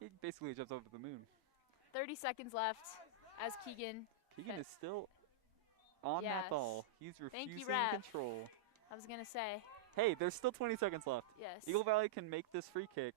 he basically jumps over the moon. 30 seconds left as Keegan. Keegan is still on Yes. that ball. He's Thank you, refusing ref. control. I was going to say, Hey, there's still 20 seconds left. yes. Eagle Valley can make this free kick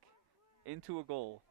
into a goal.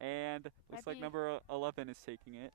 And looks Might like be- number 11 is taking it,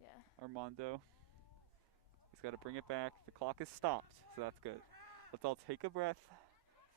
Yeah. Armando. He's got to bring it back. The clock is stopped, so that's good. Let's all take a breath.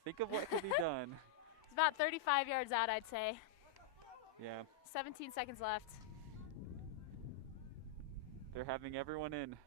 Think of what can be done. It's about 35 yards out, I'd say. Yeah, 17 seconds left. they're having everyone in.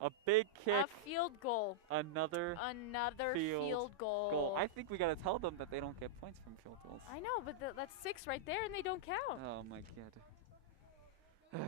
A big kick. A field goal. Another Another Field field goal. goal. I think we got to tell them that they don't get points from field goals. I know, but that's 6 right there, and they don't count. Oh my god.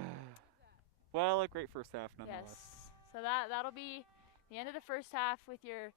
Well, a great first half nonetheless. Yes. So that'll be the end of the first half with your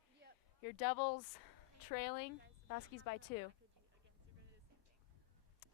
doubles trailing Huskies by 2.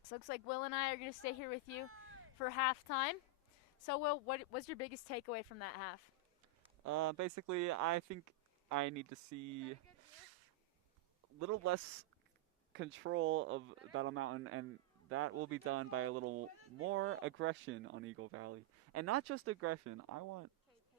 So it looks like Will and I are going to stay here with you for halftime. So Will, what was your biggest takeaway from that half? Basically, I think I need to see little less control of Battle Mountain, and that will be done by a little more aggression on Eagle Valley. And not just aggression, I want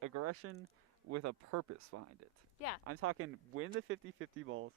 aggression with a purpose behind it. Yeah. I'm talking win the 50-50 balls,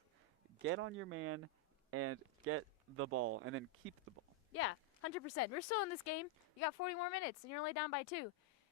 get on your man, and get the ball, and then keep the ball. Yeah, 100%. We're still in this game. You got 40 more minutes, and you're only down by 2.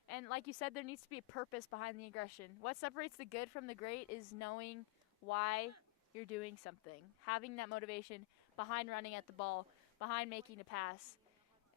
And like you said, there needs to be a purpose behind the aggression. What separates the good from the great is knowing why you're doing something, having that motivation behind running at the ball, behind making a pass.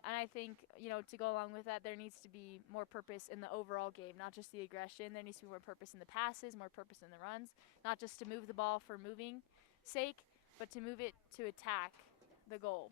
And I think, to go along with that, there needs to be more purpose in the overall game, not just the aggression. There needs to be more purpose in the passes, more purpose in the runs, not just to move the ball for moving sake, but to move it to attack the goal.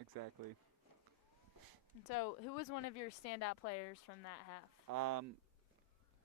Exactly. So, who was one of your standout players from that half?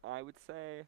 I would say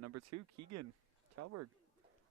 number 2, Keegan Talberg.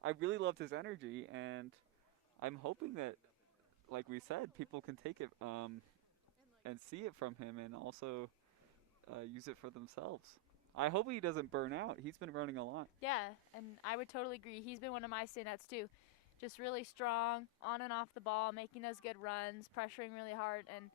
I really loved his energy, and I'm hoping that, like we said, people can take it and see it from him, and also use it for themselves. I hope he doesn't burn out. He's been running a lot. Yeah, and I would totally agree. He's been one of my standouts too. Just really strong, on and off the ball, making those good runs, pressuring really hard. And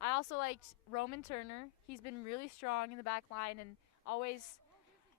I also liked Roman Turner. He's been really strong in the back line, and always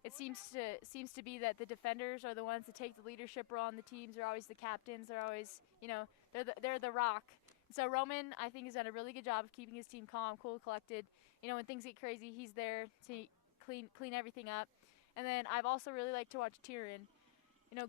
it seems to be that the defenders are the ones that take the leadership role on the teams. They're always the captains. They're always, they're the rock. So Roman, I think, has done a really good job of keeping his team calm, cool, collected. When things get crazy, he's there to clean everything up. And then I've also really liked to watch Tyrion.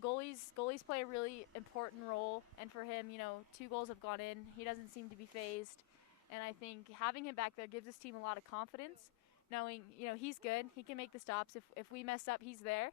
Goalies play a really important role, and for him, 2 goals have gone in. He doesn't seem to be phased, and I think having him back there gives his team a lot of confidence, knowing he's good. He can make the stops. If we mess up, he's there,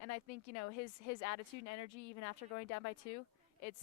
and I think his attitude and energy, even after going down by 2, it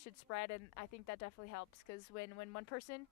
should spread, and I think that definitely helps because when one person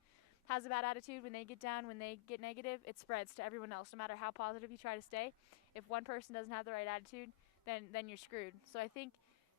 has a bad attitude, when they get down, when they get negative, it spreads to everyone else. No matter how positive you try to stay, if one person doesn't have the right attitude, then you're screwed. So I think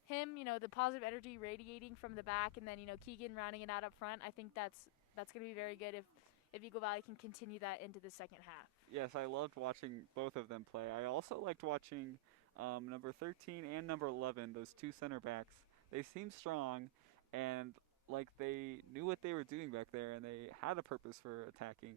him, the positive energy radiating from the back, and then Keegan rounding it out up front. I think that's going to be very good if Eagle Valley can continue that into the second half. Yes, I loved watching both of them play. I also liked watching number 13 and number 11, those 2 center backs. They seemed strong, and like they knew what they were doing back there, and they had a purpose for attacking.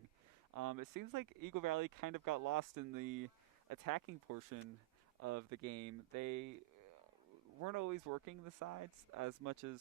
It seems like Eagle Valley kind of got lost in the attacking portion of the game. They weren't always working the sides as much as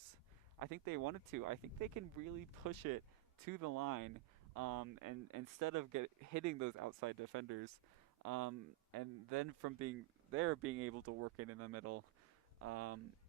I think they wanted to. I think they can really push it to the line, and instead of hitting those outside defenders, and then from being able to work it in the middle.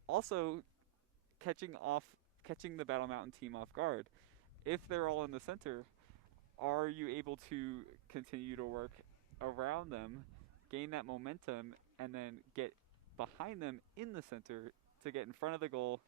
Also, catching the Battle Mountain team off guard. If they're all in the center, are you able to continue to work around them, gain that momentum, and then get behind them in the center to get in front of the goal,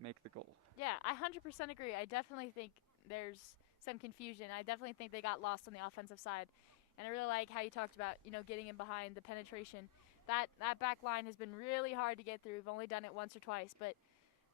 make the goal? Yeah, I 100% agree. I definitely think there's some confusion. I definitely think they got lost on the offensive side. And I really like how you talked about, getting in behind the penetration. That back line has been really hard to get through. We've only done it once or twice, but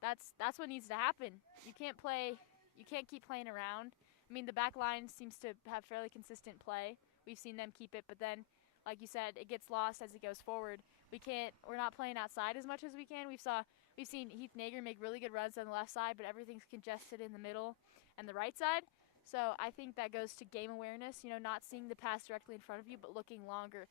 that's what needs to happen. You can't keep playing around. I mean, the back line seems to have fairly consistent play. We've seen them keep it, but then, like you said, it gets lost as it goes forward. We're not playing outside as much as we can. We've seen Heath Nager make really good runs on the left side, but everything's congested in the middle and the right side. So I think that goes to game awareness, not seeing the pass directly in front of you, but looking longer.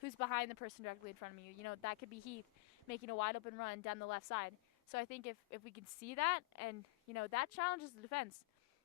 Who's behind the person directly in front of you? That could be Heath making a wide open run down the left side. So I think if we can see that, and that challenges the defense.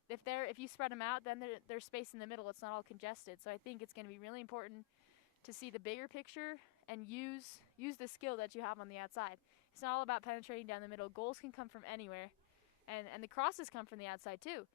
If you spread them out, then there's space in the middle. It's not all congested. So I think it's going to be really important to see the bigger picture and use the skill that you have on the outside. It's not all about penetrating down the middle. Goals can come from anywhere, and the crosses come from the outside too.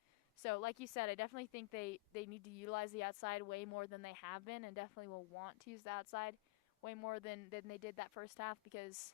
So like you said, I definitely think they need to utilize the outside way more than they have been, and definitely will want to use the outside way more than they did that first half, because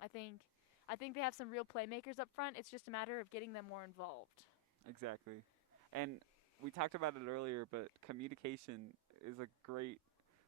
I think they have some real playmakers up front. It's just a matter of getting them more involved. Exactly. And we talked about it earlier, but communication is a great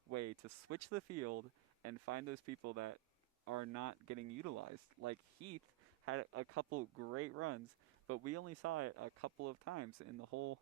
way to switch the field and find those people that are not getting utilized. Like Heath had a couple great runs, but we only saw it a couple of times in the whole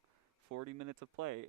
40 minutes of play.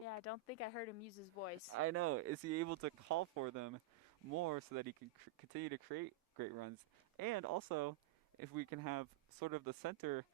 Yeah, I don't think I heard him use his voice. I know. Is he able to call for them more so that he can continue to create great runs? And also, if we can have sort of the center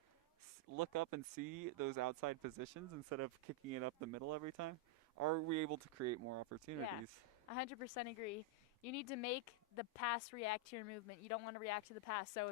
look up and see those outside positions instead of kicking it up the middle every time, are we able to create more opportunities? 100% agree. You need to make the pass react to your movement. You don't want to react to the pass. So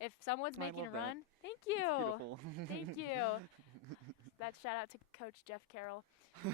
if someone's I making a love that. run, thank It's you. beautiful. Thank you. That shout out to Coach Jeff Carroll.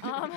Um,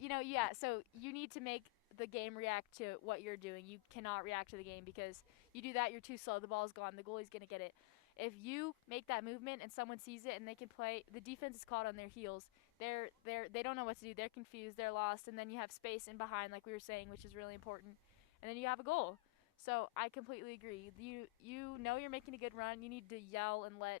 so you need to make the game react to what you're doing. You cannot react to the game because you do that, you're too slow. The ball's gone. The goalie's going to get it. If you make that movement and someone sees it and they can play, the defense is caught on their heels. They don't know what to do. They're confused. They're lost. And then you have space in behind, like we were saying, which is really important. And then you have a goal. So I completely agree. You know you're making a good run. You need to yell and let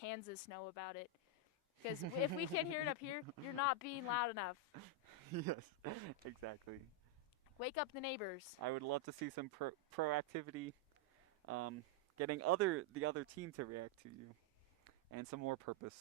Kansas know about it. Because if we can't hear it up here, you're not being loud enough. Yes, exactly. Wake up the neighbors. I would love to see some proactivity, getting the other team to react to you, and some more purpose.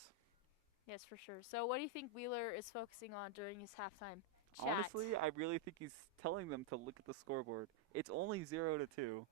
Yes, for sure. So what do you think Wheeler is focusing on during his halftime chat? Honestly, I really think he's telling them to look at the scoreboard. It's only 0-2. They're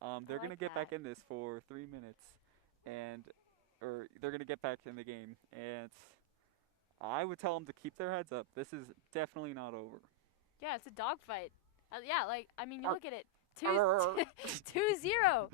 like gonna get that. back in this for 3 minutes, or they're gonna get back in the game, and I would tell them to keep their heads up. This is definitely not over. Yeah, it's a dogfight. You Arr. look at it. Arr. 2-0.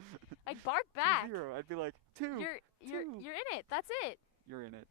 Like, bark back. 2-0. I'd be like, two. You're in it. That's it. You're in it.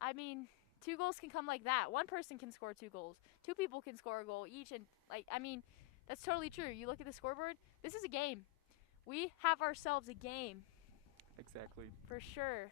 I mean, 2 goals can come like that. One person can score 2 goals. 2 people can score a goal each, and that's totally true. You look at the scoreboard. This is a game. We have ourselves a game Exactly. for sure.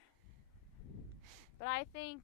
But I think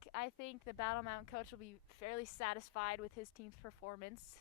the Battle Mountain coach will be fairly satisfied with his team's performance.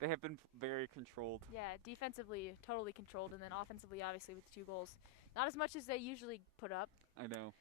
They have been very controlled. Yeah, defensively totally controlled, and then offensively obviously with 2 goals. Not as much as they usually put up, I know.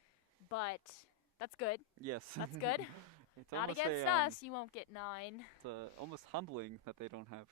but that's good. Yes. That's good. It's Not almost against us, you won't get 9. It's almost humbling that they don't have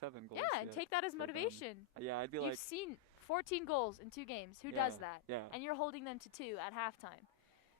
7 goals. Yeah, and yet. take that as for them. motivation. Yeah, I'd be You've like, seen 14 goals in 2 games. Who Yeah, does that? yeah. And you're holding them to 2 at halftime.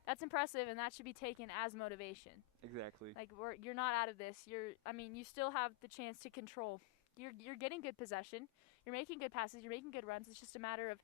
That's impressive, and that should be taken as motivation. exactly. Like you're not out of this. You still have the chance to control. You're getting good possession. You're making good passes. You're making good runs. It's just a matter of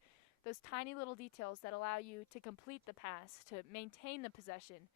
those tiny little details that allow you to complete the pass, to maintain the possession.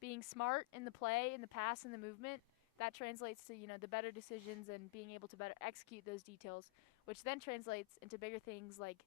Being smart in the play, in the pass, in the movement, that translates to the better decisions and being able to better execute those details, which then translates into bigger things like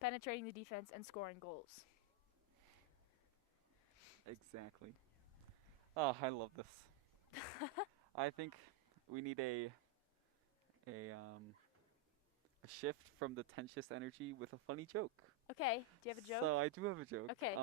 penetrating the defense and scoring goals. Exactly. Oh, I love this. I think we need a shift from the tensious energy with a funny joke. Okay, do you have a joke? So I do have a joke. Okay.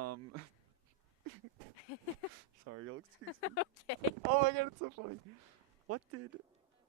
Sorry, you'll excuse me. Okay. Oh my god, it's so funny. What did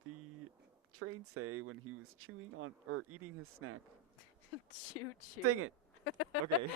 the train say when he was chewing on or eating his snack? Choo choo. Dang it. Okay.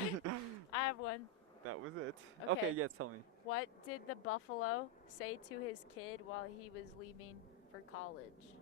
I have one. That was it. Okay. Okay, yes, tell me. What did the buffalo say to his kid while he was leaving for college?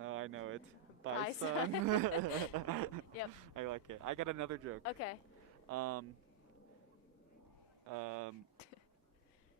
Oh, I know it. Bye, Bye, son. son. Yep. I like it. I got another joke. Okay.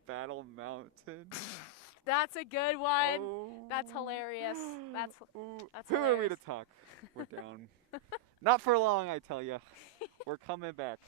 Battle Mountain. That's a good one. Oh. That's hilarious. That's Ooh. that's Who are we to hilarious. talk? We're down. Not for long, I tell ya. We're coming back.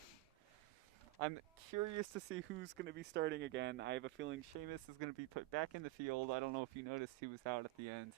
I'm curious to see who's going to be starting again. I have a feeling Seamus is going to be put back in the field. I don't know if you noticed he was out at the end.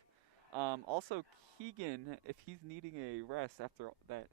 Also, Keegan, if he's needing a rest after that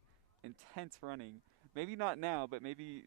intense running, maybe not now, but maybe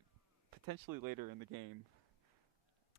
potentially later in the game.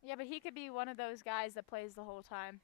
Yeah, but he could be one of those guys that plays the whole time.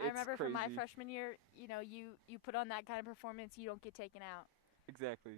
I It's remember crazy. from my freshman year, you put on that kind of performance, you don't get taken out. Exactly.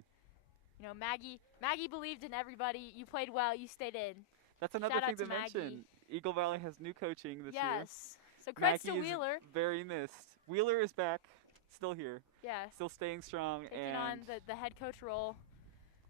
Maggie believed in everybody. You played well. You stayed in. That's another Shout out thing to to Maggie. mention. Eagle Valley has new coaching this year. Yes. So creds to Maggie is Wheeler. very missed. Wheeler is back, still here, Yeah. still staying strong, Taking and on the head coach role.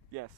yes,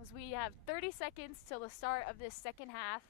As we have 30 seconds till the start of this second half.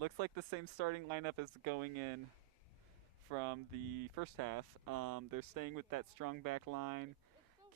looks like the same starting lineup is going in from the first half. They're staying with that strong back line,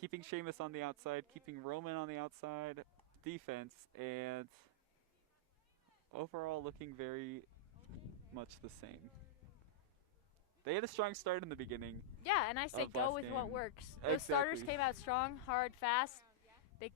keeping Seamus on the outside, keeping Roman on the outside, defense, and overall looking very much the same. They had a strong start in the beginning. Yeah, and I say Of go last with what game. works. Those starters Exactly. came out strong, hard, fast. They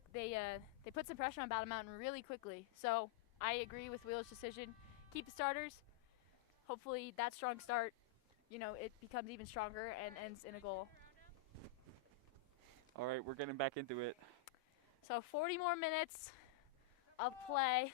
put some pressure on Battle Mountain really quickly. So I agree with Wheel's decision. Keep the starters. Hopefully that strong start, it becomes even stronger and ends in a goal. All right, we're getting back into it. So 40 more minutes of play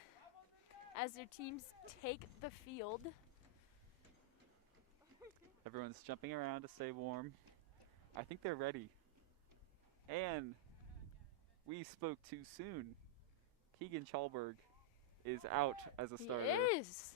as their teams take the field. Everyone's jumping around to stay warm. I think they're ready. And we spoke too soon. Keegan Chalberg is out as a He starter. is.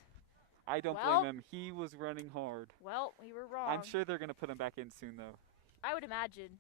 I don't Well- blame him. He was running hard. Well, we were wrong. I'm sure they're going to put him back in soon, though. I would imagine.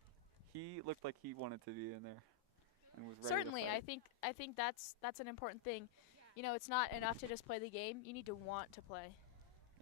He looked like he wanted to be in there and was ready Certainly, to I fight. think that's an important thing. It's not enough to just play the game. You need to want to play,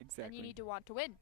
Exactly. and you need to want to win.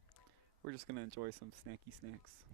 We're just going to enjoy some snacky snacks.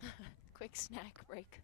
Quick snack break.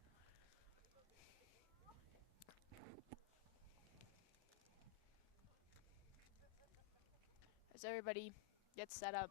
As everybody gets set up.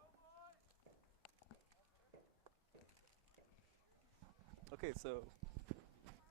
Okay, so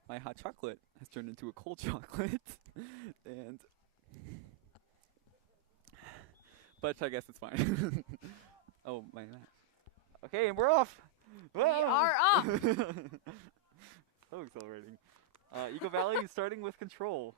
my hot chocolate has turned into a cold chocolate, and but I guess it's fine. Oh my God. Okay, and we're off. We are off. So exhilarating. Eagle Valley is starting with control.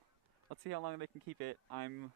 Let's see how long they can keep it. I'm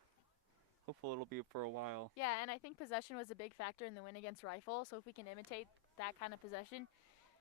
hopeful it'll be for a while. Yeah, and I think possession was a big factor in the win against Rifle. So if we can imitate that kind of possession,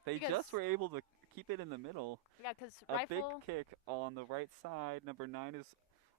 They Because- just were able to keep it in the middle. yeah, because A Rifle. big kick on the right side. Number 9 is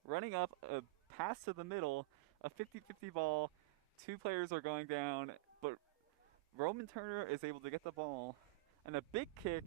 running up, a pass to the middle, a 50-50 ball. 2 players are going down, but Roman Turner is able to get the ball. And a big kick.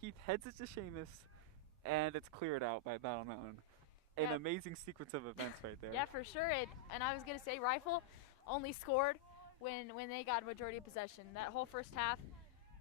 He heads it to Seamus, and it's cleared out by Battle Mountain. An Yeah. amazing sequence of events right there. Yeah, for sure. And I was gonna say Rifle only scored when they got majority of possession. That whole first half,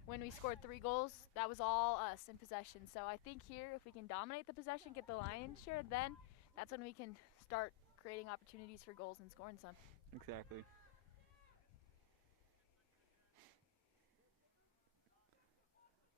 when we scored 3 goals, that was all us in possession. So I think here, if we can dominate the possession, get the lion's share, then that's when we can start creating opportunities for goals and scoring some. Exactly.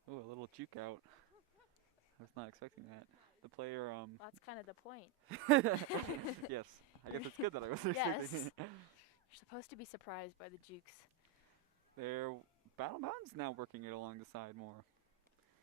Oh, a little juke out. I was not expecting that. The player, That's kind of the point. yes. I guess it's good that I was Yes. expecting it. You're supposed to be surprised by the jukes. Battle Mountain's now working it along the side more.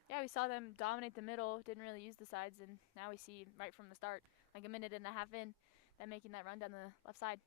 Yeah, we saw them dominate the middle, didn't really use the sides, and now we see right from the start, like a minute and a half in, them making that run down the left side.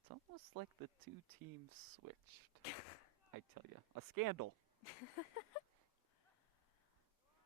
It's almost like the 2 teams switched. I tell you, a scandal.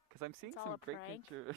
Because I'm seeing It's all some a great prank. control.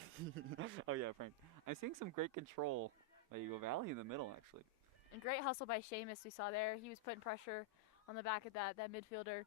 Oh yeah, Frank. I'm seeing some great control by Eagle Valley in the middle, actually. And great hustle by Seamus we saw there. He was putting pressure on the back of that midfielder.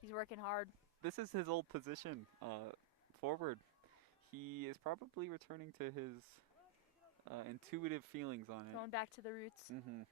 He's working hard. This is his old position, forward. He is probably returning to his intuitive feelings on it. Going back to the roots. Mm-hmm.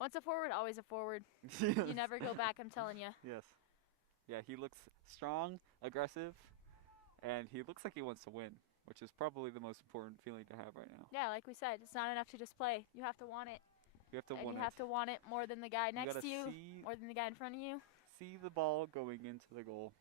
Once a forward, always a forward. You never go back, I'm telling you. Yes. Yeah, he looks strong, aggressive, and he looks like he wants to win, which is probably the most important feeling to have right now. Yeah, like we said, it's not enough to just play. You have to want it. You have to And want you it. have to want it more than the guy next gotta to you, see, more than the guy in front of you. see the ball going into the goal.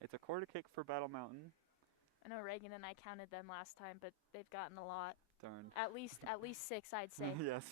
It's a quarter kick for Battle Mountain. I know Reagan and I counted them last time, but they've gotten a lot. Darn. At least 6, I'd say. Yes.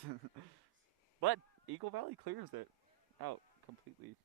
But Eagle Valley clears it out completely.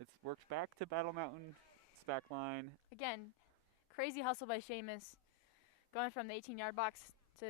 It's worked back to Battle Mountain. It's back line. Again, crazy hustle by Seamus, going from the 18-yard box to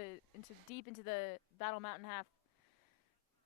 deep into the Battle Mountain half.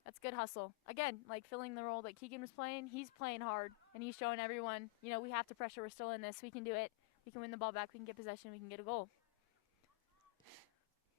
That's good hustle. Again, like filling the role that Keegan was playing. He's playing hard, and he's showing everyone, we have to pressure. We're still in this. We can do it. We can win the ball back. We can get possession. We can get a goal.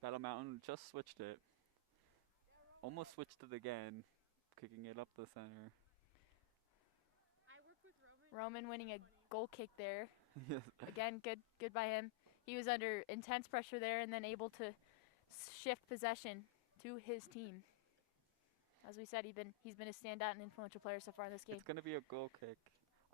Battle Mountain just switched it. Almost switched it again, kicking it up the center. I work with Roman. Roman winning a goal kick there. Yes. Again, good by him. He was under intense pressure there and then able to shift possession to his team. As we said, he's been a standout and influential player so far in this game. It's going to be a goal kick.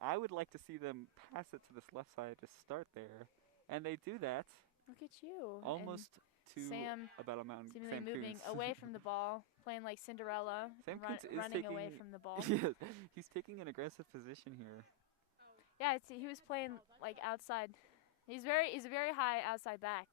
I would like to see them pass it to this left side to start there. And they do that Look at you. And almost to Sam a Battle Mountain. seemingly Sam moving Kuntz. away from the ball, playing like Cinderella, Sam Kuntz is running taking away from the ball. yes, he's taking an aggressive position here. Yeah, he was playing like outside. He's a very high outside back,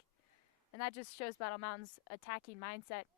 and that just shows Battle Mountain's attacking mindset.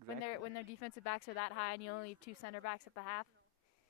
Exactly. When their defensive backs are that high, and you only leave 2 center backs at the half.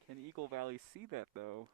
Can Eagle Valley see that though,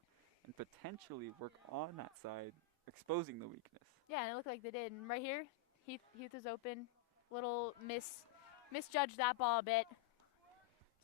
and potentially work on that side, exposing the weakness? Yeah, and it looked like they did. And right here, Heath was open. Little misjudged that ball a bit.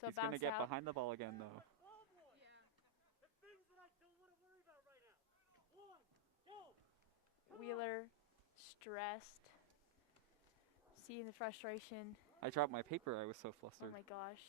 So He's it gonna bounced get out. behind the ball again though. Wheeler stressed. Seeing the frustration. I dropped my paper. I was so Oh flustered. my gosh.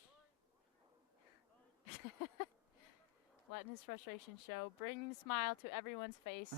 Letting his frustration show. Bringing a smile to everyone's face.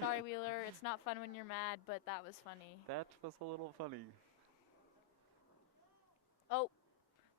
Sorry, Wheeler. It's not fun when you're mad, but that was funny. That was a little funny. Oh,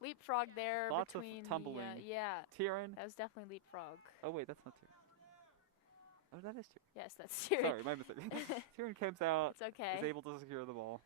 leapfrog there Lots of between tumbling. yeah, Tyrion. that was definitely leapfrog. Oh wait, that's not Tyrion. Oh, that is Tyrion. Yes, that's serious. Sorry, my mistake. Tyrion comes out, It's okay. is able to secure the ball.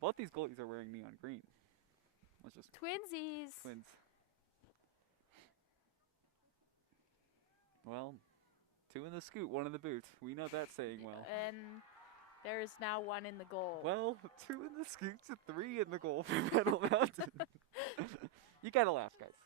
Both these goalies are wearing neon green. Let's just Twinsies. twins. Well, 2 in the scoot, 1 in the boot. We know that saying well. And there is now 1 in the goal. Well, 2 in the scoot to 3 in the goal for Battle Mountain. You gotta laugh, guys.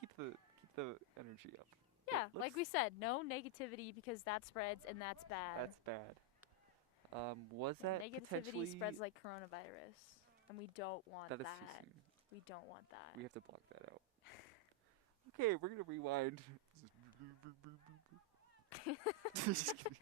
Keep the energy up. Yeah, let's- like we said, no negativity because that spreads and that's bad. That's bad. Was that Negativity potentially? spreads like coronavirus, and we don't want That that. is too soon. We don't want that. We have to block that out. Okay, we're gonna rewind. Just kidding.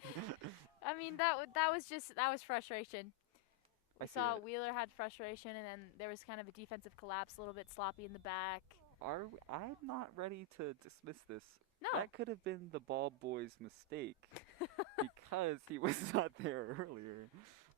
I mean, that was frustration. I We see saw it. Wheeler had frustration, and then there was kind of a defensive collapse, a little bit sloppy in the back. I'm not ready to dismiss this. No, That could have been the ball boy's mistake because he was not there earlier.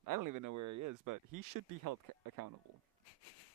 I don't even know where he is, but he should be held accountable.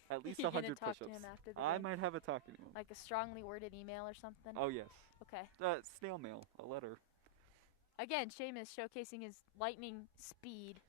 At least You gonna 100 talk to push-ups. him after the I game? might have a talking to him. Like a strongly worded email or something. Oh yes, Okay. snail mail, a letter. Again, Seamus showcasing his lightning speed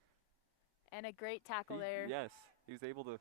and a great tackle there. Yes, he was able to.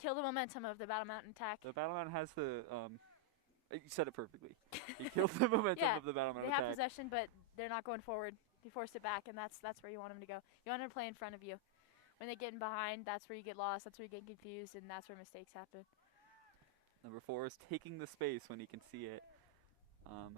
Kill the momentum of the Battle Mountain attack. The Battle Mountain has the. You said it perfectly. He killed the momentum Yeah, of the Battle They Mountain have attack. possession, but they're not going forward. You forced it back, and that's where you want them to go. You want them to play in front of you. When they get in behind, that's where you get lost. That's where you get confused, and that's where mistakes happen. Number 4 is taking the space when he can see it,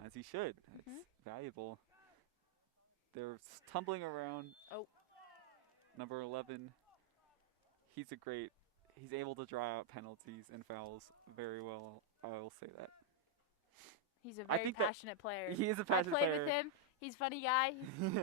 as he should. It's valuable. They're tumbling around. Oh. Number 11. He's able to draw out penalties and fouls very well. I will say that. He's a I very think that passionate player. He is a I passionate played player. with him. He's a funny guy.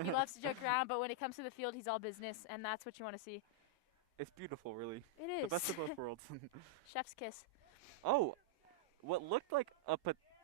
He loves to joke around, but when it comes to the field, he's all business, and that's what you want to see. It's beautiful, really. It is. The best of both worlds. Chef's kiss. Oh, what looked like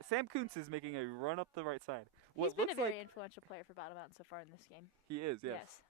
Sam Kuntz is making a run up the right side. What He's been a looks very like influential player for Battle Mountain so far in this game. he is, yes.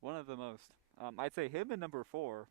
One of the most. I'd say him and number 4.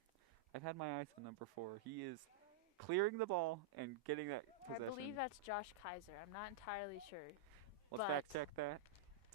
I've had my eyes on number 4. He is clearing the ball and getting that possession. I believe that's Josh Kaiser. I'm not entirely sure. Let's but- fact check that.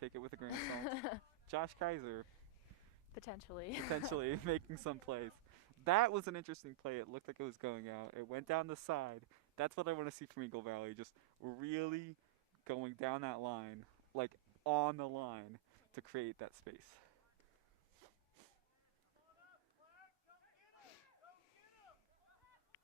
Take it with a grain of salt. Josh Kaiser Potentially. potentially making some plays. That was an interesting play. It looked like it was going out. It went down the side. That's what I want to see from Eagle Valley. Just really going down that line, like on the line, to create that space.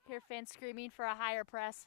Hear fans screaming for a higher press,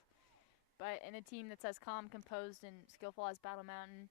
but in a team that's as calm, composed, and skillful as Battle Mountain,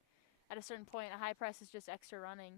at a certain point, a high press is just extra running.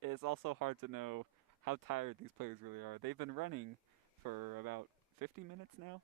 It's also hard to know how tired these players really are. They've been running for about 50 minutes now,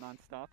nonstop.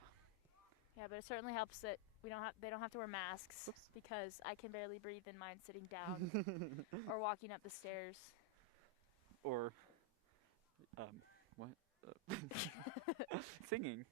Yeah, but it certainly helps that they don't have to wear masks because I can barely breathe in mine sitting down or walking up the stairs. Or, what? Singing.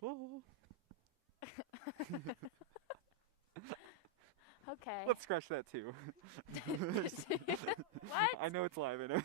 Whoa. Okay. Let's scratch that too. What? I know it's live. I know.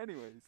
Anyways.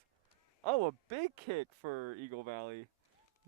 Oh, a big kick for Eagle Valley.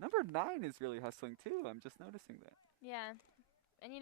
Number 9 is really hustling too. I'm just noticing that. Yeah. And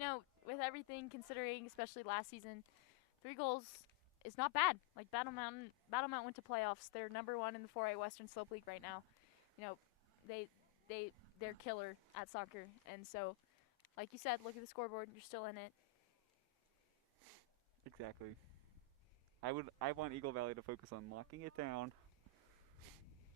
with everything considering, especially last season, 3 goals is not bad. Like Battle Mountain went to playoffs. They're #1 in the 4A Western Slope League right now. You know, they they're killer at soccer. And so, like you said, look at the scoreboard. You're still in it. Exactly. I want Eagle Valley to focus on locking it down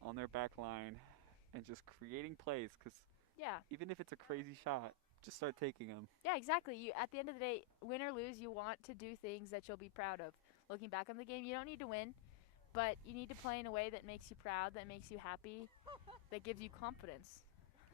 on their back line and just creating plays, because Yeah. even if it's a crazy shot, just start taking them. Yeah, exactly. You at the end of the day, win or lose, you want to do things that you'll be proud of. Looking back on the game, you don't need to win, but you need to play in a way that makes you proud, that makes you happy, that gives you confidence.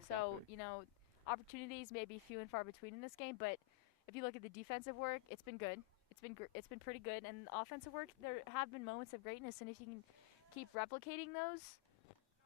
So, Exactly. opportunities may be few and far between in this game, but if you look at the defensive work, it's been good. It's been pretty good, and the offensive work, there have been moments of greatness, and if you can keep replicating those,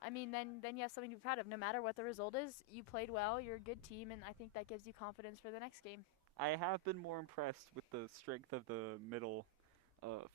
I mean, then you have something to be proud of. No matter what the result is, you played well, you're a good team, and I think that gives you confidence for the next game. I have been more impressed with the strength of the middle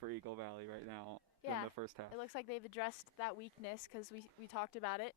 for Eagle Valley right now than Yeah, the first half. it looks like they've addressed that weakness because we talked about it.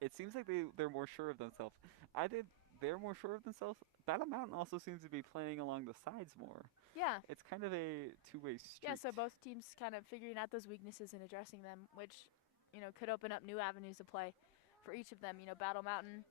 It seems like they're more sure of themselves. They're more sure of themselves. Battle Mountain also seems to be playing along the sides more. Yeah. It's kind of a two-way street. Yeah, so both teams kind of figuring out those weaknesses and addressing them, which, could open up new avenues of play for each of them. Battle Mountain,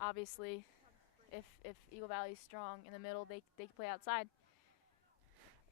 obviously, if Eagle Valley's strong in the middle, they can play outside.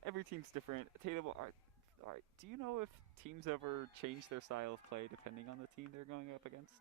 Every team's different. Tatum, do you know if teams ever change their style of play depending on the team they're going up against?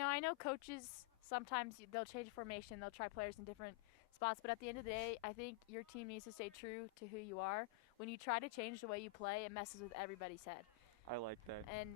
I know coaches sometimes they'll change formation, they'll try players in different spots, but at the end of the day, I think your team needs to stay true to who you are. When you try to change the way you play, it messes with everybody's head. I like that. And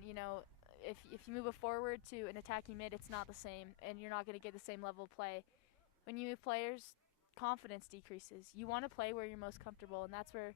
if you move it forward to an attacking mid, it's not the same, and you're not going to get the same level of play. When you move players, confidence decreases. You want to play where you're most comfortable, and that's where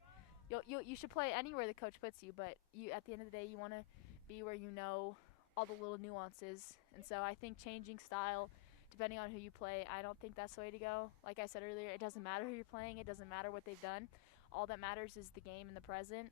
you should play anywhere the coach puts you. But at the end of the day, you want to be where you know all the little nuances. And so I think changing style, depending on who you play, I don't think that's the way to go. Like I said earlier, it doesn't matter who you're playing. It doesn't matter what they've done. All that matters is the game in the present.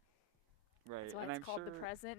Right, That's why and it's I'm called sure the present.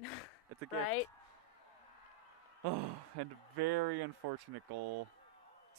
it's a gift. Right? Oh, and a very unfortunate goal.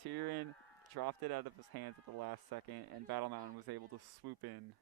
Tyrion dropped it out of his hands at the last second, and Battle Mountain was able to swoop in.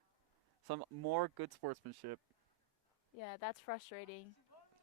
Some more good sportsmanship. Yeah, that's frustrating.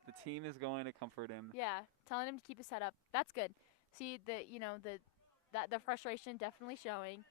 The team is going to comfort him. Yeah, telling him to keep his head up. That's good. See the frustration definitely showing,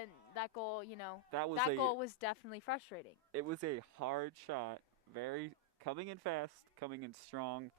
and that goal, that goal was definitely frustrating. It was a hard shot, very coming in fast, coming in strong.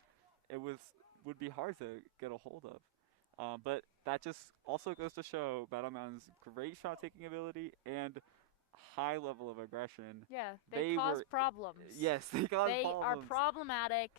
It would be hard to get a hold of. But that just also goes to show Battle Mountain's great shot taking ability and high level of aggression. Yeah, they cause problems. Yes, they cause They problems. are problematic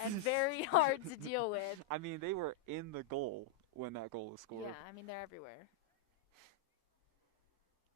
and very hard to deal with. I mean, they were in the goal when that goal was scored. Yeah, I mean, they're everywhere.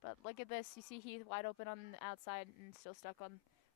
But look at this. You see Heath wide open on the outside and still stuck on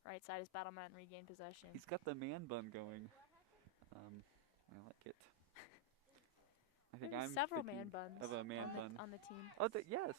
right side as Battle Mountain regain possession. He's got the man bun going. I like it. I think There's I'm several thinking man buns of a man bun. on the team. Oh, yes.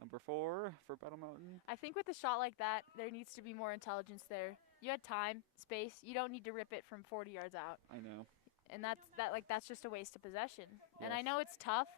Number 4 for Battle Mountain. I think with a shot like that, there needs to be more intelligence there. You had time, space. You don't need to rip it from 40 yards out. I know. And that's just a waste of possession. And I Yes. know it's tough,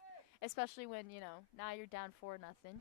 especially when, now you're down 4-0.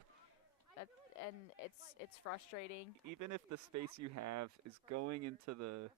And it's frustrating. Even if the space you have is going into the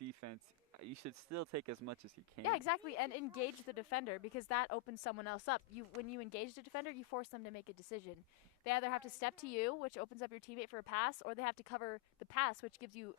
defense, you should still take as much as you can. Yeah, exactly. And engage the defender because that opens someone else up. When you engage the defender, you force them to make a decision. They either have to step to you, which opens up your teammate for a pass, or they have to cover the pass, which gives you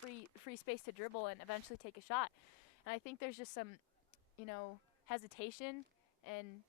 free space to dribble and eventually take a shot. And I think there's just some, hesitation and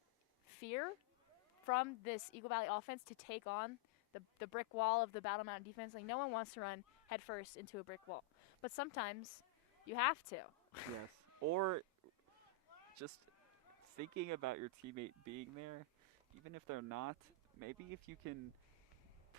fear from this Eagle Valley offense to take on the brick wall of the Battle Mountain defense. Like, no one wants to run headfirst into a brick wall. But sometimes you have to. Yes. Or just thinking about your teammate being there, even if they're not, maybe if you can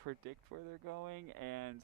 predict where they're going and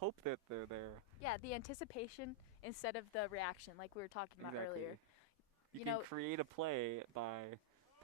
hope that they're there. Yeah, the anticipation instead of the reaction, like we were talking about earlier. You can create a play by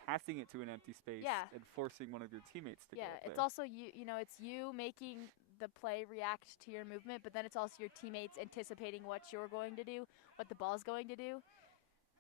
passing it to an empty space and forcing one of your teammates to go up it's there. also it's you making the play react to your movement, but then it's also your teammates anticipating what you're going to do, what the ball's going to do.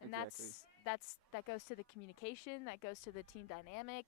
And Exactly. that goes to the communication, that goes to the team dynamic.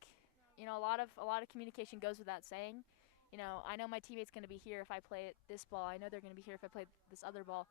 You know, a lot of communication goes without saying. You know, I know my teammate's going to be here if I play this ball. I know they're going to be here if I play this other ball.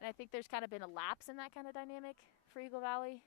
And I think there's kind of been a lapse in that kind of dynamic for Eagle Valley.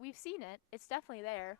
We've seen it. It's definitely there.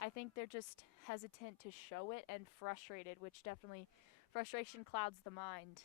I think they're just hesitant to show it and frustrated, which definitely frustration clouds the mind.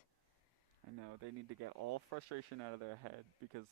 I know they need to get all frustration out of their head because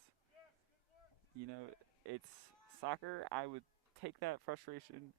you know it's soccer. I would take that frustration,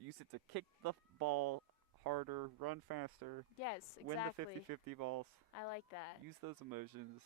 use it to kick the ball harder, run faster, Yes, win the exactly. 50-50 balls, I like that. use those emotions,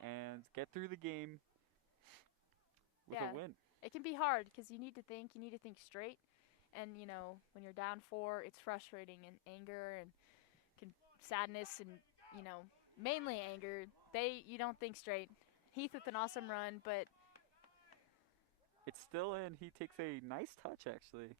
and get through the game with a Yeah. win. It can be hard because you need to think straight. And, you know, when you're down 4, it's frustrating and anger and sadness and, you know, mainly anger. You don't think straight. Heath with an awesome run, but It's still in. He takes a nice touch actually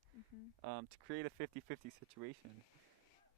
to create a 50-50 situation.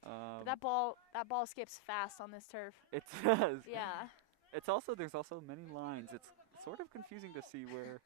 but that ball skips fast on this turf. It does. Yeah. There's also many lines. It's sort of confusing to see where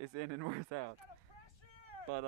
is in and where's out. But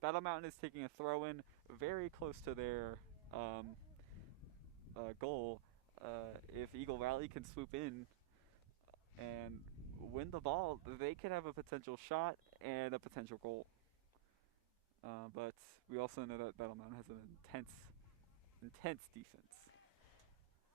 Battle Mountain is taking a throw in very close to their goal. If Eagle Valley can swoop in and win the ball, they could have a potential shot and a potential goal. But we also know that Battle Mountain has an intense defense.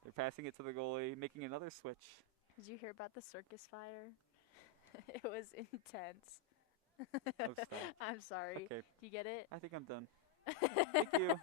They're passing it to the goalie, making another switch. Did you hear about the circus fire? It was intense. Oh, stop. I'm sorry. Okay, Do you get it? I think I'm done. Thank you.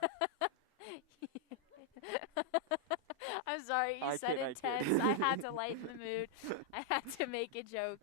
I'm sorry, you I said kid, I kid. intense. I had to lighten the mood. I had to make a joke.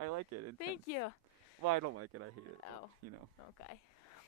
I like it. Intense. Thank you. Well, I don't like it. I hate it. but, Oh. you know, Okay.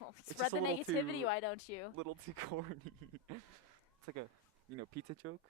Well, It's spread just a the little negativity, too- why don't you? little too corny. It's like a, pizza joke.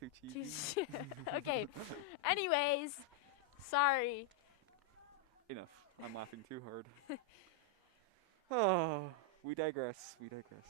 Too cheesy. Okay. Anyways, sorry. Enough. I'm laughing too hard. Oh, we digress. We digress.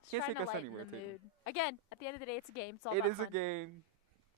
Just Can't trying take to us lighten anywhere, the Tatum. mood. Again, at the end of the day, it's a game. It's all It about is a fun. game.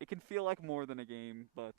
It can feel like more than a game, but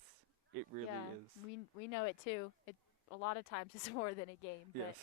it really Yeah, is. we know it too. It a lot of times it's more than a game. Yes.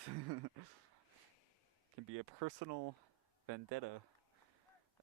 Can be a personal vendetta.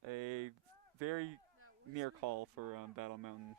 A very near call for Battle Mountain.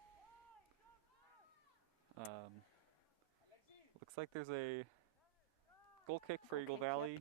Looks like there's a goal kick for Goal Eagle kick, yep. Valley.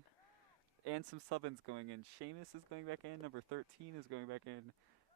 And some sub-ins going in. Seamus is going back in. Number 13 is going back in.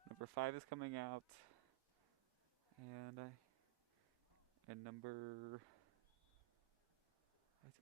Number 5 is coming out. And number...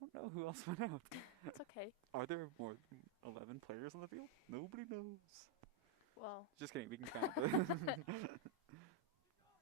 I don't know who else went out. It's okay. Are there more than 11 players on the field? Nobody knows. Well, Just kidding, we can count.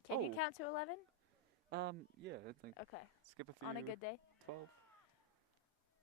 can you Oh. count to 11? Yeah, I think Okay. skip a few. On a good day. 12.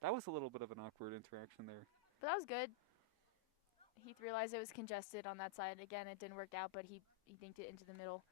That was a little bit of an awkward interaction there. But that was good. Heath realized it was congested on that side. Again, it didn't work out, but he dinked it into the middle.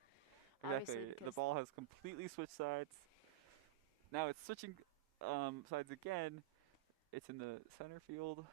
Exactly. Obviously, The because ball has completely switched sides. Now it's switching sides again. It's in the center field.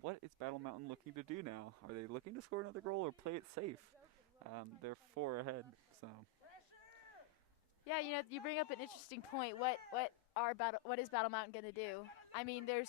What is Battle Mountain looking to do now? Are they looking to score another goal or play it safe? They're 4 ahead, so yeah, you know, you bring up an interesting point. What is Battle Mountain gonna do? I mean, there's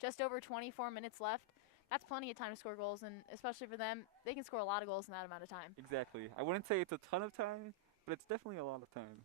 just over 24 minutes left. That's plenty of time to score goals, and especially for them, they can score a lot of goals in that amount of time. exactly. I wouldn't say it's a ton of time, but it's definitely a lot of time.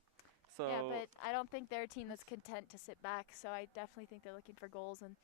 So Yeah, but I don't think they're a team that's content to sit back. So I definitely think they're looking for goals, and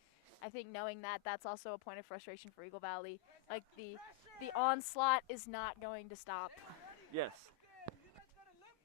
I think knowing that, that's also a point of frustration for Eagle Valley. Like the onslaught is not going to stop. yes,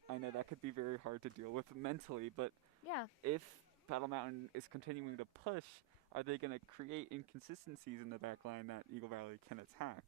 I know that could be very hard to deal with mentally, but Yeah. if Battle Mountain is continuing to push, are they going to create inconsistencies in the back line that Eagle Valley can attack?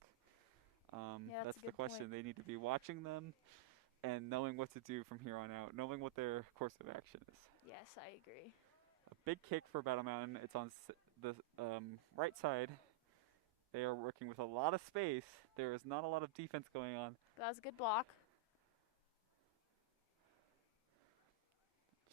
Yeah, that's a That's the good point. question. They need to be watching them and knowing what to do from here on out, knowing what their course of action is. Yes, I agree. A big kick for Battle Mountain. It's on the right side. They are working with a lot of space. There is not a lot of defense going on. That was a good block.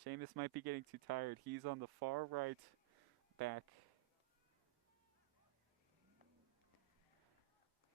Seamus might be getting too tired. He's on the far right back.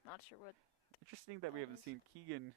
Not sure what. Interesting that we That haven't is. seen Keegan.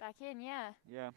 Back in, yeah. Yeah.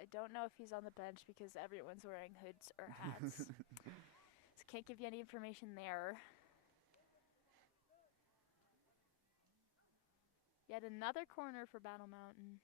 I don't know if he's on the bench because everyone's wearing hoods or hats. So can't give you any information there. Yet another corner for Battle Mountain.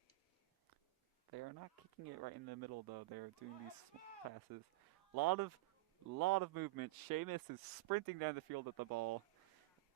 They are not kicking it right in the middle though. They're doing these passes. Lot of movement. Seamus is sprinting down the field at the ball.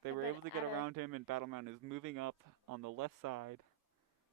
They Yeah, were but able to get at a- around him, and Battle Mountain is moving up on the left side.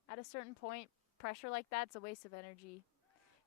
At a certain point, pressure like that's a waste of energy.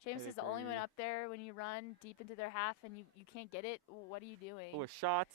James is the only one agree. up there when you run deep into their half and you can't get it. What are you doing? Oh, a shot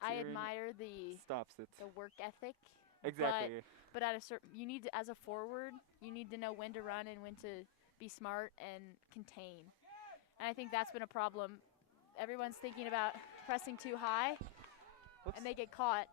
I Tyrion admire the stops it. work ethic. Exactly. But at a certain, you need to, as a forward, you need to know when to run and when to be smart and contain. And I think that's been a problem. Everyone's thinking about pressing too high, Whoops. and they get caught.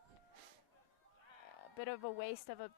A bit of a waste of a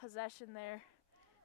possession there.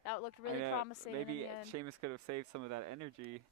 That looked really promising. and in Maybe the end, Seamus could have saved some of that energy,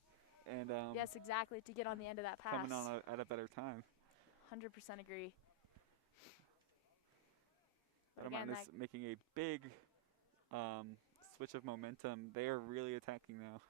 and yes, exactly, to get on the end of that pass. coming on at a better time. 100% agree. But Battle Mountain is making a big switch of momentum. They are really attacking now.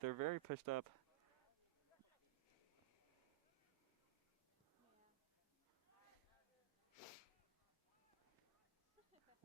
They're very pushed up.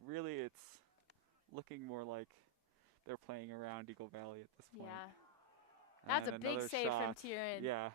Really, it's looking more like they're playing around Eagle Valley at this point. Yeah. That's And a big another save from shot. Tyrion. Yeah.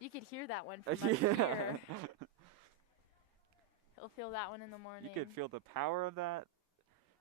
You could hear that one from up here. He'll feel that one in the morning. You could feel the power of that.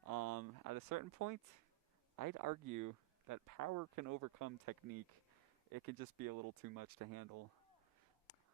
At a certain point, I'd argue that power can overcome technique. It can just be a little too much to handle.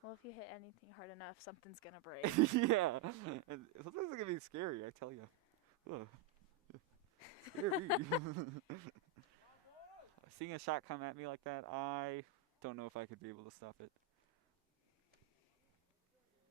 Well, if you hit anything hard enough, something's going to break. Yeah. And sometimes it can be scary, I tell you. Ugh. Scary. Seeing a shot come at me like that, I don't know if I could be able to stop it.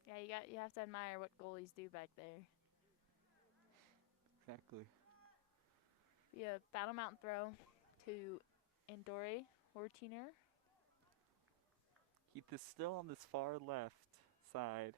Yeah, you have to admire what goalies do back there. Exactly. We have Battle Mountain throw to Endore Hortiner. Heath is still on this far left side.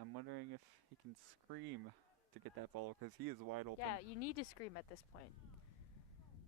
I'm wondering if he can scream to get that ball because he is wide open. Yeah, you need to scream at this point.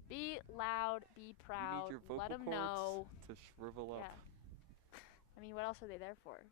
Be loud, be proud, You need your vocal let them cords know. to shrivel up. Yeah. I mean, what else are they there for?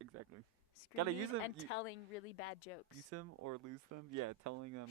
Exactly. Screaming Gotta use 'em, and telling really bad jokes. Use them or lose them. Yeah, telling them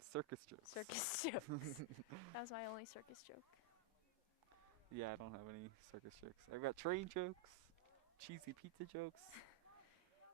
circus jokes. Circus jokes. That was my only circus joke. Yeah, I don't have any circus jokes. I've got train jokes, cheesy pizza jokes.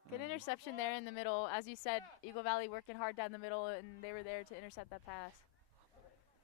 Good interception there in the middle. As you said, Eagle Valley working hard down the middle, and they were there to intercept that pass.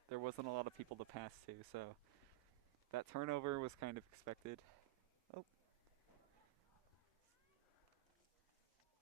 There wasn't a lot of people to pass to, so that turnover was kind of expected. Oh.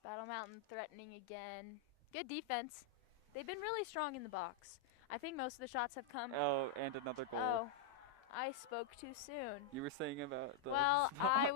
Battle Mountain threatening again. Good defense. They've been really strong in the box. I think most of the shots have come. Oh, and another goal. Oh, I spoke too soon. You were saying about the Well, I spot.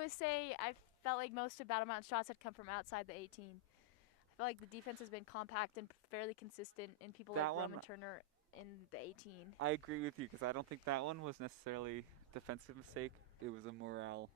was saying I felt like most of Battle Mountain shots had come from outside the 18. I feel like the defense has been compact and fairly consistent in people That like one- Roman Turner in the 18. I agree with you because I don't think that one was necessarily defensive mistake. It was a morale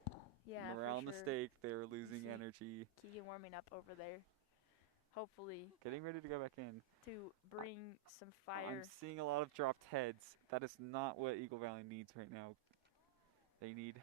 Yeah, morale for sure. mistake. They were losing See. energy. Keegan warming up over there. Hopefully Getting ready to go back in. to bring some I'm fire. seeing a lot of dropped heads. That is not what Eagle Valley needs right now. They need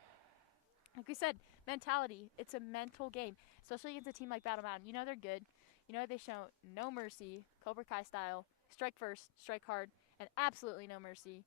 Like we said, mentality. It's a mental game, especially against a team like Battle Mountain. You know they're good. You know they show no mercy, Cobra Kai style. Strike first, strike hard, and absolutely no mercy.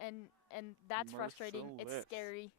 And that's frustrating. It's Merciless. scary.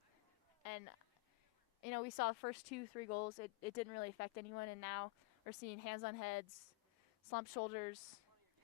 And you know we saw the first 2-3 goals. It didn't really affect anyone, and now we're seeing hands on heads, slumped shoulders.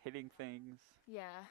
hitting things. Yeah.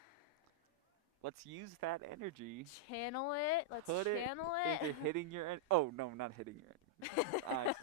Let's use that energy Channel it. Let's Put it channel into it. hitting your oh no, not hitting your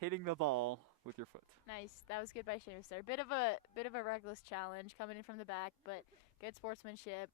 hitting the ball with your foot. Nice. That was good by Seamus there. Bit of a reckless challenge coming in from the back, but good sportsmanship.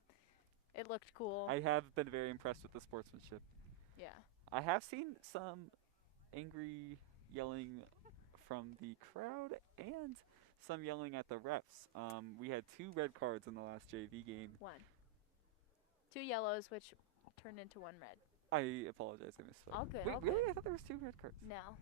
It looked cool. I have been very impressed with the sportsmanship. Yeah. I have seen some angry yelling from the crowd and some yelling at the refs. We had 2 red cards in the last JV game. 1. 2 yellows, which turned into 1 red. I apologize, I missed that. All good, Wait, all really? good. I thought there was 2 red cards. No,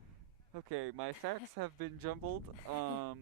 Okay, my facts have been jumbled. I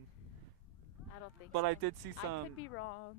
don't think But so. I did see I some. could be wrong.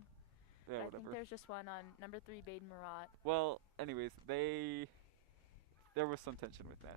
But I whatever. think there's just one on number 3, Baden Marat. Well, anyways, there was some tension with that.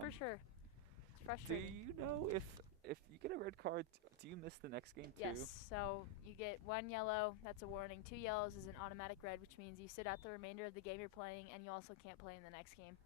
For sure. It's Do frustrating. you know if you get a red card, do you miss the next game too? Yes, so you get 1 yellow, that's a warning. 2 yellows is an automatic red, which means you sit out the remainder of the game you're playing, and you also can't play in the next game.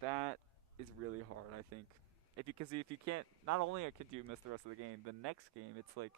That is really hard, I think. Because if you can't, not only could you miss the rest of the game, the next game, it's like,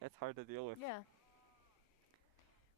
that's hard to deal with. Yeah.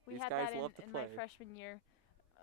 We These had guys that love to in my play. freshman year.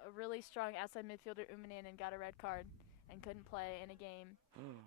A really strong outside midfielder, Umanan, got a red card and couldn't play in a game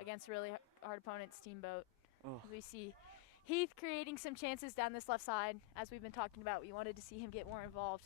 against a really hard opponent, Steamboat. Oh, We see Heath creating some chances down this left side, as we've been talking about. We wanted to see him get more involved,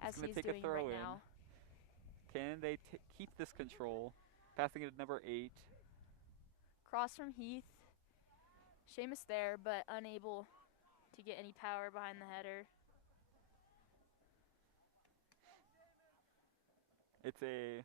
He's as gonna he's take a doing throw right in. now. can they keep this control? Passing it to number 8. Cross from Heath. Seamus there, but unable to get any power behind the header. It's a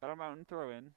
Battle Mountain throw-in.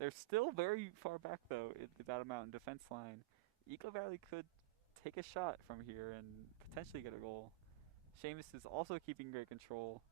They're still very far back, though, in the Battle Mountain defense line. Eagle Valley could take a shot from here and potentially get a goal. Seamus is also keeping great control,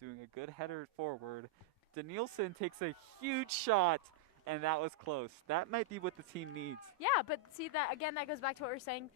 doing a good header forward. Danielson takes a huge shot, and that was close. That might be what the team needs. Yeah, but see, that again, that goes back to what we're saying.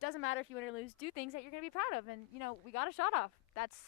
Doesn't matter if you win or lose. Do things that you're going to be proud of. And, we got a shot off. That's,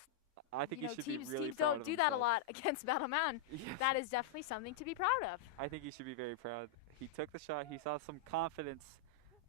I think he should teams, be really teams proud don't of do that a himself. lot against Battle Mountain. Yes. That is definitely something to be proud of. I think he should be very proud. He took the shot. He saw some confidence,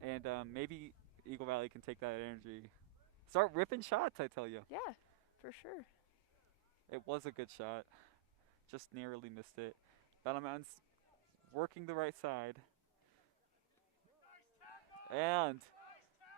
and maybe Eagle Valley can take that energy. Start ripping shots, I tell you. Yeah, for sure. It was a good shot. Just narrowly missed it. Battle Mountain's working the right side. And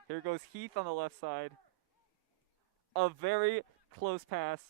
here goes Heath on the left side. A very close pass.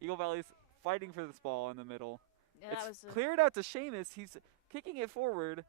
Eagle Valley's fighting for this ball in the middle. Yeah, that was It's cleared out to Seamus. He's kicking it forward,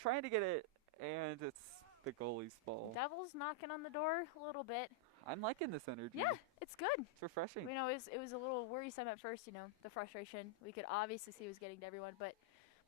trying to get it, and it's the goalie's ball. Devil's knocking on the door a little bit. I'm liking this energy. Yeah, it's good. It's refreshing. It was a little worrisome at first, the frustration. We could obviously see was getting to everyone, but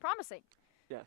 promising. Yes.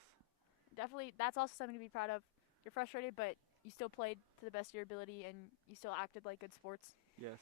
Definitely, that's also something to be proud of. You're frustrated, but you still played to the best of your ability, and you still acted like good sports. Yes.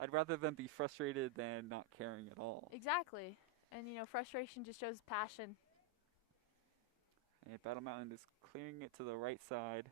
I'd rather them be frustrated than not caring at all. Exactly. And, frustration just shows passion. And Battle Mountain is clearing it to the right side.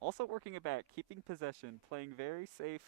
Also working it back, keeping possession, playing very safe.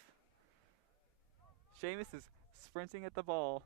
Seamus is sprinting at the ball,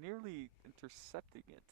nearly intercepting it.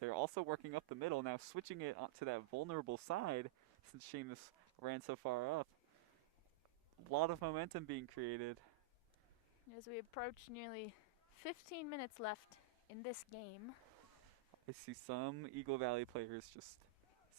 They're also working up the middle, now switching it to that vulnerable side since Seamus ran so far up. A lot of momentum being created. As we approach nearly 15 minutes left in this game. I see some Eagle Valley players just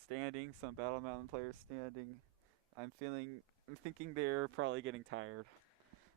standing, some Battle Mountain players standing. I'm thinking they're probably getting tired.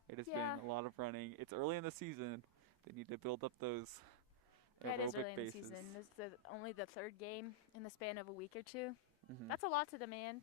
It has been a lot of running. It's early in the season. They need to build up those Yeah, it is aerobic early in the bases. season. This is only the 3rd game in the span of a week or 2. Mhm. That's a lot to demand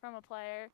from a player.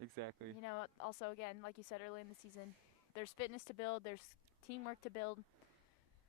Exactly. Also, again, like you said, early in the season, there's fitness to build, there's teamwork to build.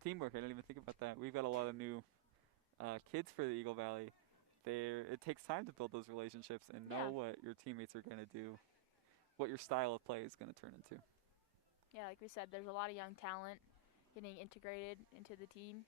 Teamwork, I didn't even think about that. We've got a lot of new kids for the Eagle Valley. It takes time to build those relationships and know what your teammates are going to do, what your style of play is going to turn into. Yeah, like we said, there's a lot of young talent getting integrated into the team,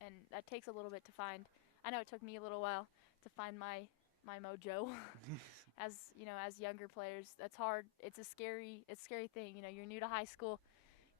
and that takes a little bit to find. I know it took me a little while to find my mojo. As younger players, that's hard. It's a scary thing. You're new to high school,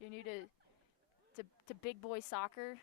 you're new to big boy soccer.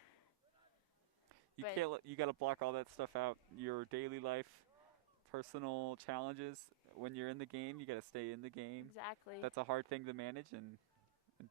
You got to block all that stuff out. Your daily life, personal challenges. When you're in the game, you got to stay in the game. Exactly. That's a hard thing to manage and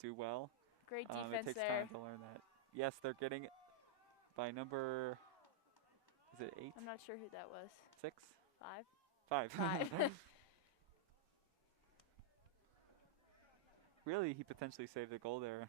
do well. Great defense it takes there. time to learn that. Yes, they're getting it by number. Is it 8? I'm not sure who that was. 6? 5. 5. 5. Really, he potentially saved a goal there.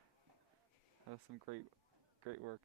That was some great work.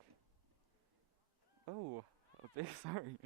Oh, a big sorry.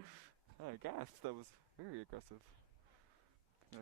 I gasped. That was very aggressive.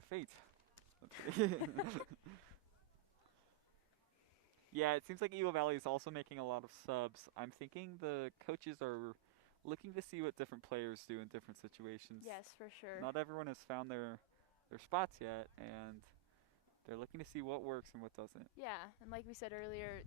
Fate. Yeah, it seems like Eagle Valley is also making a lot of subs. I'm thinking the coaches are looking to see what different players do in different situations. Yes, for sure. Not everyone has found their their spots yet, and they're looking to see what works and what doesn't. Yeah, and like we said earlier,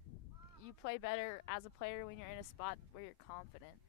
you play better as a player when you're in a spot where you're confident.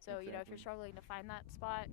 So, if Exactly. you're struggling to find that spot,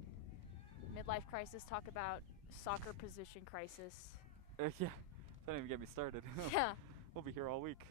midlife crisis, talk about soccer position crisis. Yeah, don't even get me started. Yeah. We'll be here all week.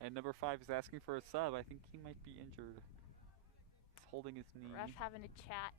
And number 5 is asking for a sub. I think he might be injured. He's holding his knee. Ref having a chat.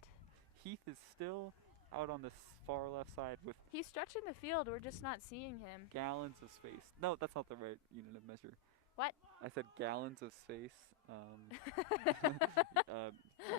Heath is still out on the far left side with He's stretching the field. We're just not seeing him. gallons of space. No, that's not the right unit of measure. What? I said gallons of space.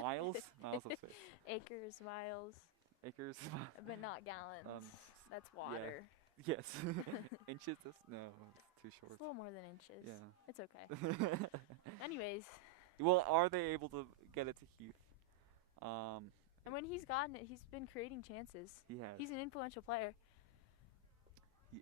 Miles? Miles of space. Acres, miles, Acres? but not gallons. That's yeah. water. Yes. Inches? No, it's too It's short. a little more than inches. Yeah. It's okay. Anyways, Well, are they able to get it to Heath? and when he's gotten it, he's been creating chances. He has. He's an influential player.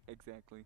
Exactly.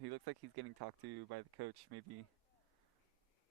He looks like he's getting talked to by the coach, maybe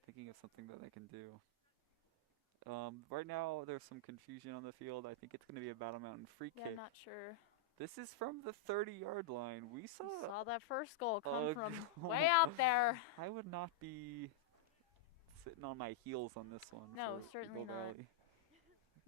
thinking of something that they can do. Right now, there's some confusion on the field. I think it's going to be a Battle Mountain free Yeah, kick. I'm not sure. This is from the 30-yard line. We We saw. saw that first goal come a from goal. way out there. I would not be sitting on my heels on this one. No, for certainly Eagle not. Valley.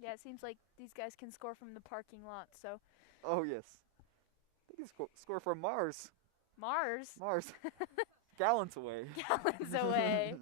Yeah, it seems like these guys can score from the parking lot. So Oh, yes. They can score from Mars. Mars, Mars. Gallons away. gallons away.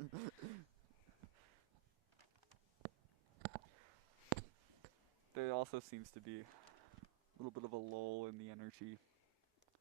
There also seems to be a little bit of a lull in the energy.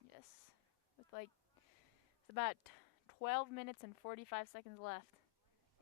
Yes, with it's about 12 minutes and 45 seconds left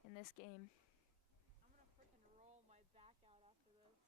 in this game. I'm gonna freaking roll my back out after this.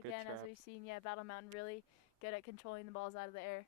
Good Again, as trap. we've seen, Battle Mountain really good at controlling the balls out of the air.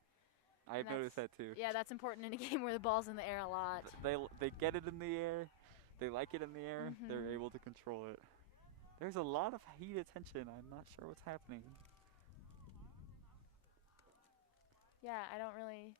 I've And noticed that too. Yeah, that's important in a game where the ball's in the air a lot. They get it in the air. They like it in the air. They're Mhm. able to control it. There's a lot of heated tension. I'm not sure what's happening. Yeah, I don't really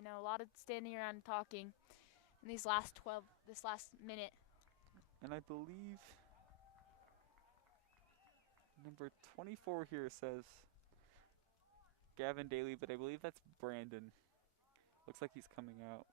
know. A lot of standing around and talking in this last minute. And I believe number 24 here says Gavin Daly, but I believe that's Brandon. Looks like he's coming out.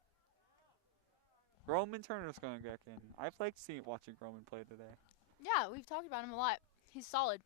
Roman Turner's going back in. I've liked watching Roman play today. Yeah, we've talked about him a lot. He's solid.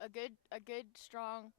A good, strong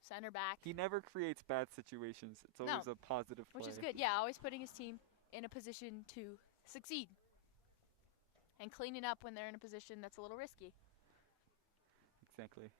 center back. He never creates bad situations. It's No. always a positive play. Which is good. Yeah, always putting his team in a position to succeed. And cleaning up when they're in a position that's a little risky. Exactly.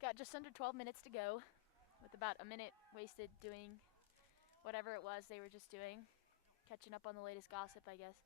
Got just under 12 minutes to go, with about a minute wasted doing whatever it was they were just doing. Catching up on the latest gossip, I guess.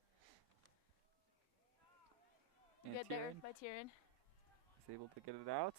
And Good there Tieran by Tieran. is able to get it out.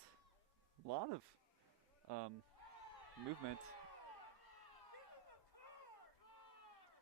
A lot of movement.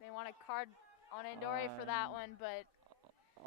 They want a card on Andore for that one, but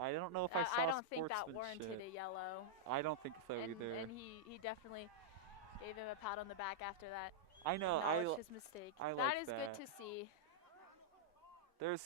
I don't know if I saw I don't think that warranted sportsmanship. a yellow. I don't think so and, either. And he definitely gave him a pat on the back after that. I know. Acknowledged his mistake. I That like is that. good to see. There's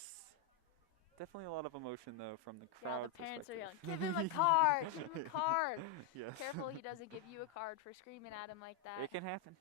definitely a lot of emotion though from the Yeah, crowd the parents are yelling, perspective. "Give him a card! Give him a card!" Yes. Careful he doesn't give you a card for screaming at him like that. It can happen.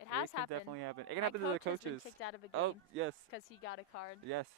It has it can happened. definitely happen. It can My happen to the coach has been coaches. kicked out of a Oh, game yes. because he got a card. Yes.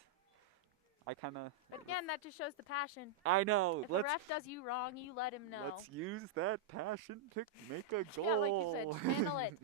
I kind of. But again, that just shows the passion. I know. If a Let's ref does you wrong, you let him know. let's use that passion to make a goal. Yeah, like you said, channel it.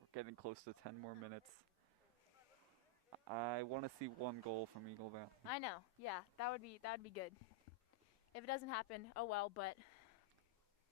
We're getting close to 10 more minutes. I want to see one goal from Eagle Valley. I know. Yeah, that would be good. If it doesn't happen, oh well. But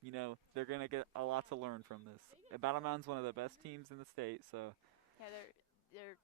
You know, they're going to get a lot to learn from this. Battle Mountain's one of the best teams in the state, so yeah, they're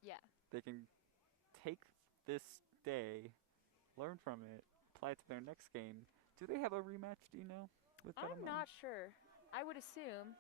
they can take this day, learn from it, apply it to their next game. Do they have a rematch, do you know? With Battle I'm Mountain? not sure. I would assume,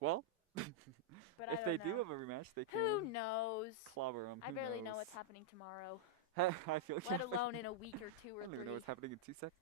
Well, but if I they don't do know. have a rematch, they Who can knows? clobber them. I barely know what's happening tomorrow, I feel let alone in a week or two I or don't even three. know what's happening in 2 seconds.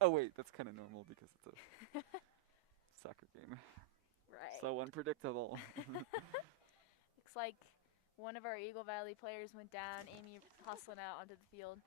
Oh wait, that's kind of normal because it's a soccer game. Right. So unpredictable. Looks like One of our Eagle Valley players went down. Amy hustling out onto the field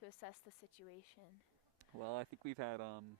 to assess the situation. Well, I think we've had Okay,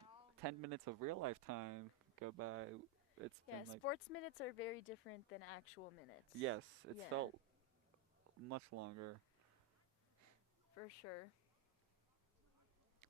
I'll 10 minutes of real life time go by. It's Yeah, been like, sports minutes are very different than actual minutes. yes, it's Yeah. felt much longer. For sure.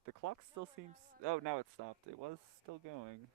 The clock still seems. Oh, now it stopped. It was still going.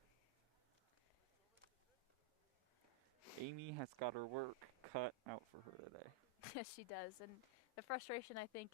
Amy has got her work cut out for her today. Yes, she does. And the frustration, I think,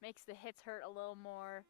makes the hits hurt a little more.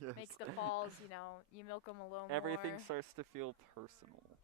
Yes. Makes the falls, you milk them a little Everything more. starts to feel personal,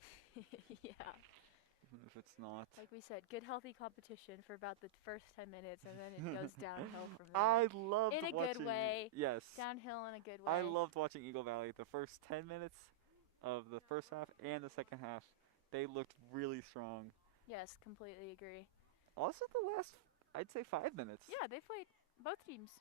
Yeah. even if it's not. Like we said, good healthy competition for about the first 10 minutes, and then it goes downhill from there. I loved In a watching. good way. Yes. Downhill in a good way. I loved watching Eagle Valley. The first 10 minutes of the first half and the second half, they looked really strong. Yes, completely agree. Also, the last, I'd say 5 minutes. Yeah, they played both teams.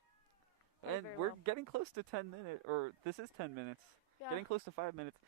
played And very we're well. getting close to 10 minutes, or this is 10 minutes. Yeah. Getting close to 5 minutes.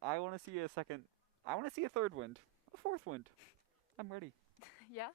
I want to see a second. I want to see a third wind, a fourth wind. I'm ready. Yeah.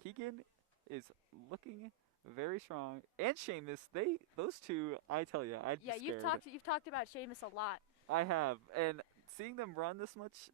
Keegan is looking very strong, and Seamus. Those two. I tell you, I'd Yeah, be scared. you've talked about Seamus a lot. I have, and seeing them run this much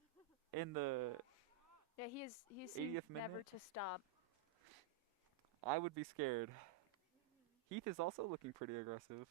in the, Yeah, he seemed 80th never minute? to stop. I would be scared. Heath is also looking pretty aggressive.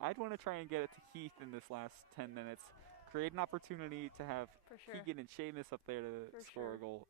I'd want to try and get it to Heath in this last 10 minutes. Create an opportunity to have For sure. Keegan and Seamus up there to For score sure. a goal.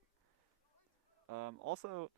Also,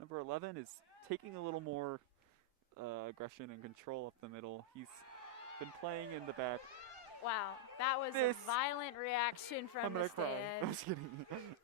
number 11 is taking a little more aggression and control up the middle. He's been playing in the back. Wow, that was This- a violent reaction from I'm the gonna cry. stand. I'm just kidding.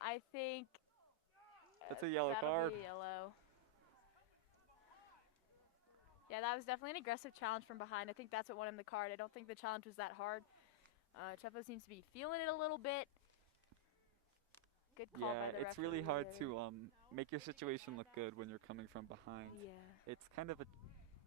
I think That's a yellow that'll card. be yellow. Yeah, that was definitely an aggressive challenge from behind. I think that's what won him the card. I don't think the challenge was that hard. Chepo seems to be feeling it a little bit. Good call by the it's really referee hard there. to make your situation look good when you're coming from behind. Yeah. It's kind of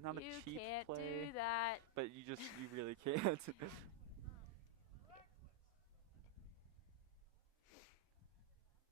not a You cheap can't play, do that. but you really can't.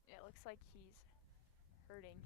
Yeah, it looks like he's hurting.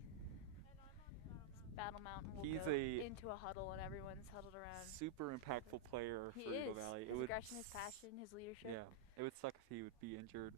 Battle Mountain will He's go a into a huddle and everyone's huddled around. Super impactful player He for is. Eagle Valley. His aggression, his passion, his leadership. Yeah, it would suck if he would be injured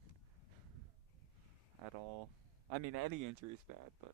at all. I mean, any injury is bad, but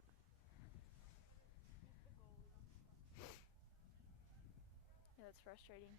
Yeah, that's frustrating.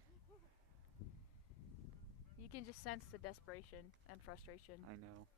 You can just sense the desperation and frustration. I know.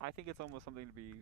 I think it's almost something to be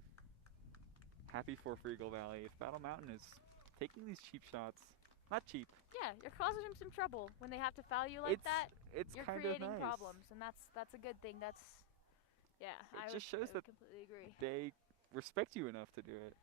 happy for Eagle Valley. If Battle Mountain is taking these cheap shots, not cheap. Yeah, you're causing him some trouble when they have to foul you like that. It's You're kind of creating nice. problems, and that's a good thing. Yeah. It just shows I that would completely agree. they respect you enough to do it.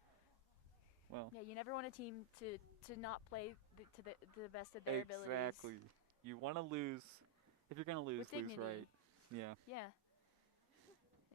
Well, Yeah, you never want a team to not play to the best of their abilities. exactly. You want to lose. If you're gonna lose, With lose dignity. right. Yeah. Yeah.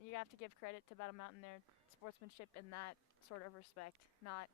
And you have to give credit to Battle Mountain, their sportsmanship in that sort of respect, not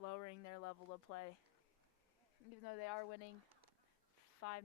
lowering their level of play. Even though they are winning 5-0.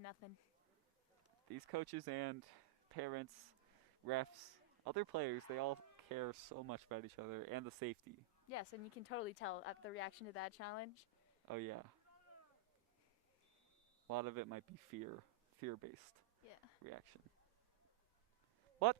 These coaches and parents, refs, other players, they all care so much about each other and the safety. Yes, and you can totally tell at the reaction to that challenge. Oh yeah. A lot of it might be fear-based Yeah. reaction. But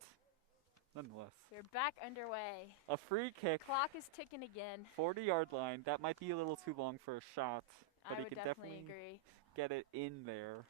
nonetheless, We're back underway. a free kick, Clock is ticking again. 40-yard line. That might be a little too long for a shot, but I he would can definitely agree. get it in there.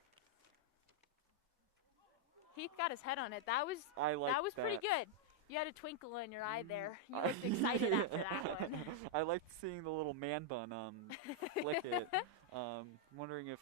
Heath got his head on it. That was I like that was pretty good. You had a twinkle in your eye there. You looked excited after that one. I liked seeing the little man bun flick it. Wondering if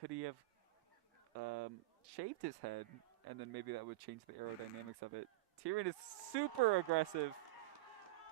could he have shaved his head, and then maybe that would change the aerodynamics of it. Tyrion is super aggressive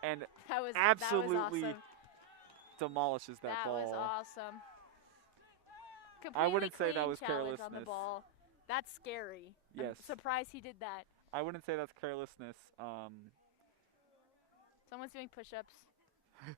and That was absolutely that was awesome. demolishes that That ball. was awesome. I Completely wouldn't say that clean was challenge on the carelessness. ball. That's scary. Yes. I'm surprised he did that. I wouldn't say that's carelessness. Someone's doing push-ups. I'm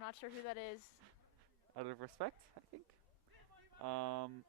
not sure who that is. Out of respect, I think.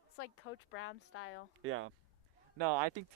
It's like Coach Brown style. Yeah. No, I think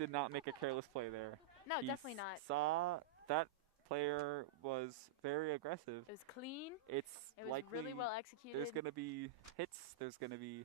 did not make a careless play there. No, He definitely not. saw that player was very aggressive. It was clean. It's It was likely really well executed. there's going to be hits. There's going to be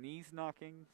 knees knocking.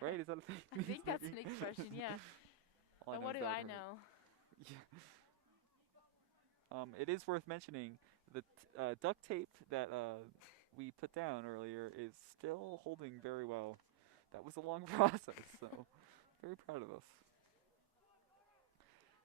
Right? Is that a thing? I Knees think that's an knocking? expression, yeah. All But what is do that I hurt. know? It is worth mentioning the duct tape that we put down earlier is still holding very well. That was a long process, so very proud of us.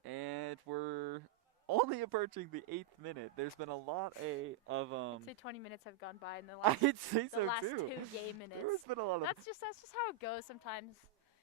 And we're only approaching the 8th minute. There's been a lot of I'd say 20 minutes have gone by in the last, I'd say the so last too. 2 game minutes. There's been a lot of That's just how it goes sometimes.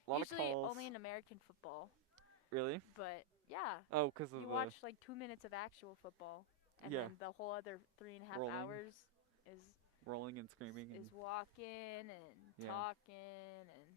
lot Usually of calls. only in American football. Really? But yeah, Oh, because of you the watch like 2 minutes of actual football, and Yeah. then the whole other 3.5 Rolling. hours is rolling and screaming and walking and Yeah. talking and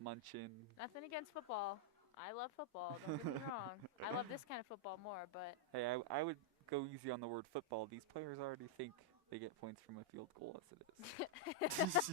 munching. nothing against football. I love football. Don't get me wrong. I love this kind of football more, but Hey, I would go easy on the word football. These players already think they get points from a field goal as it is.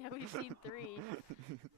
yeah, we've seen 3.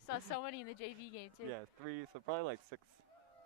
Saw so many in the JV game too. Yeah, 3, so probably like 6,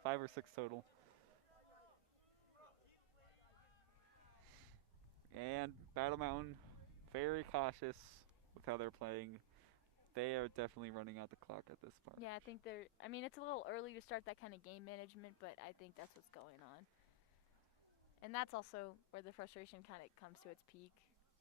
5 or 6 total. And Battle Mountain, very cautious with how they're playing. They are definitely running out the clock at this part. Yeah, I think I mean, it's a little early to start that kind of game management, but I think that's what's going on. And that's also where the frustration kind of comes to its peak.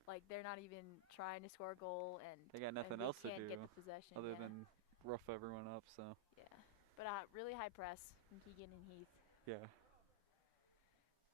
Like, they're not even trying to score a goal, and They got nothing they else to can't do get the possession. other yeah. than rough everyone up, so Yeah. But really high press from Keegan and Heath. yeah.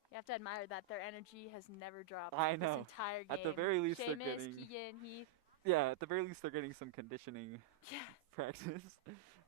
You have to admire that their energy has never dropped I this know. entire game. At the very least, they're Seamus, getting Keegan, Heath. Yeah, at the very least they're getting some conditioning Yeah. practice.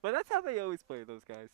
But that's how they always play, those guys.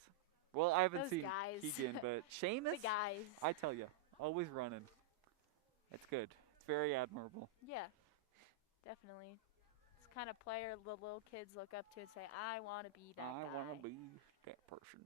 Well, I haven't Those seen guys. Keegan, but The Seamus, guys. I tell you, always running. It's good. It's very admirable. Yeah. Definitely. It's kind of player the little kids look up to and say, I want to be that guy. I want to be that person.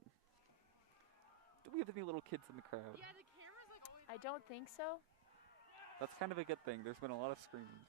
Do we have any little kids in the crowd? Yeah, the camera's like always. I don't think so. That's kind of a good thing. There's been a lot of screaming.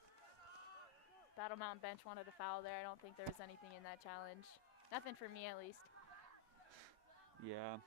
Battle Mountain bench wanted a foul there. I don't think there was anything in that challenge. Nothing for me, at least. Yeah.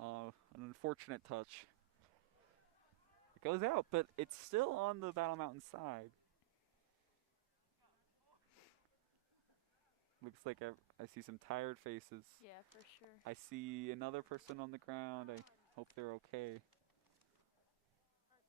An unfortunate touch. It goes out, but it's still on the Battle Mountain side. Looks like I see some tired faces. Yeah, for sure. I see another person on the ground. I hope they're okay.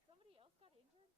Somebody else got injured?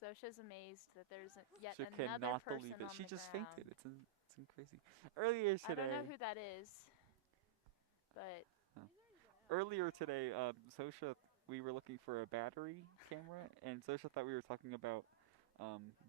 Sosha's amazed that there's yet She another cannot person believe it. on She the just ground. fainted. It's crazy. Earlier I don't today, know who that is, but Sosha, we were looking for a battery camera, and Sosha thought we were talking about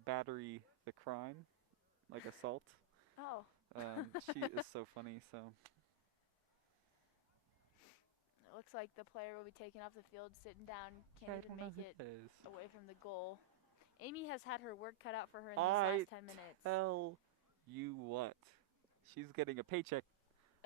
battery the crime, like assault. oh, She is so funny. So it looks like the player will be taken off the field, sitting down, I can't don't even know make who it that is. away from the goal. Amy has had her work cut out for her in these I last 10 minutes. tell you what, she's getting a paycheck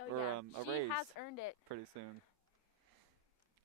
Oh or, yeah, a she raise. has earned it. pretty soon.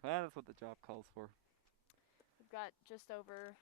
Well, that's what the job calls for. We've got just over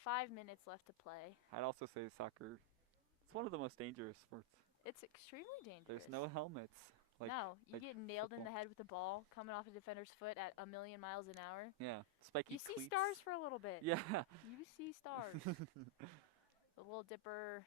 5 minutes left to play. I'd also say soccer. It's one of the most dangerous sports. It's extremely dangerous. There's no helmets. Like, no, you like get nailed in the football. head with the ball coming off a defender's foot at 1,000,000 miles an hour. Yeah, spiky You see cleats. stars for a little bit. Yeah. You see stars. The Little Dipper,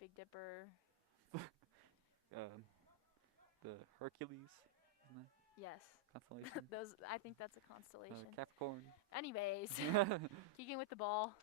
Big Dipper. The Hercules, isn't that Yes. constellation? I think that's a constellation. Capricorn. Anyways, Keegan with the ball.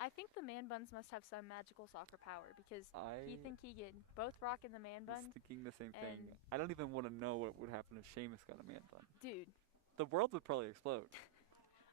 I think the man buns must have some magical soccer power because Heath and Keegan both rocking the man was bun. thinking the same thing. and- I don't even want to know what would happen if Seamus got a man bun. Dude, The world would probably explode.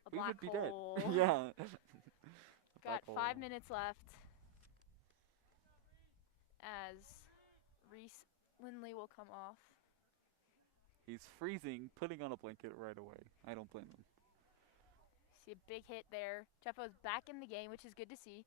a We black would be hole. dead. Yeah. A Got black 5 hole. minutes left as Reese Lindley will come off. He's freezing, putting on a blanket right away. I don't blame him. See a big hit there. Jeffo's back in the game, which is good to see.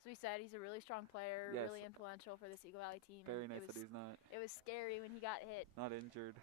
As we said, he's a really strong player, Yes. really influential for this Eagle Valley team. and Very nice that he's not It was scary when he got hit. injured.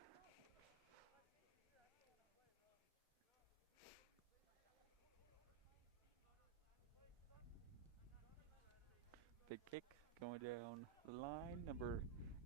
Big kick going down the line. Number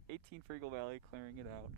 18 for Eagle Valley clearing it out.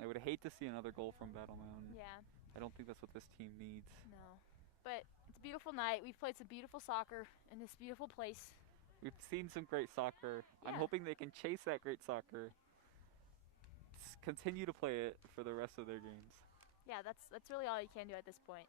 I would hate to see another goal from Battle Mountain. Yeah. I don't think that's what this team needs. No. But it's a beautiful night. We've played some beautiful soccer in this beautiful place. We've seen some great soccer. I'm Yeah. hoping they can chase that great soccer. Continue to play it for the rest of their games. Yeah, that's really all you can do at this point.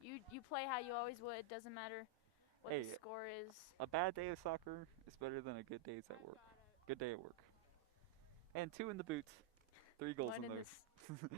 You play how you always would. Doesn't matter what Hey, the score is. A bad day of soccer is better than a good day's at work. Good day at work. And 2 in the boots. 3 goals One in in those.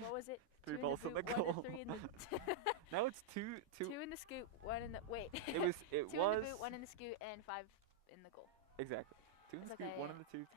What was it? 3 Two balls in in the the boot, goal. 1 and 3 in the. Now it's two. Two in the scoot, 1 in the wait. It 2 was. in the boot, 1 in the scoot, and 5 in the goal. Exactly. 2 in the It's scoot, okay. 1 in the tooth.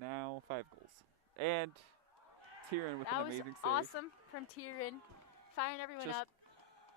Now 5 goals. And Tyrion with That an was amazing save. awesome from Tyrion, firing everyone Just up.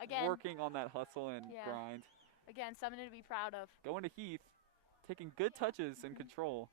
Again, Working on that hustle and Yeah. grind. again, something to be proud of. Going to Heath, taking good touches and control.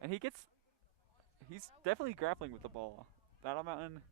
And he's definitely grappling with the ball. Battle Mountain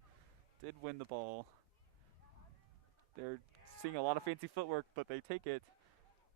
did win the ball. They're seeing a lot of fancy footwork, but they take it.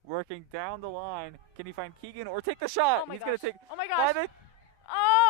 Working down the line. Can he find Keegan or take the shot? Oh my He's gosh. going to take Oh my by gosh. the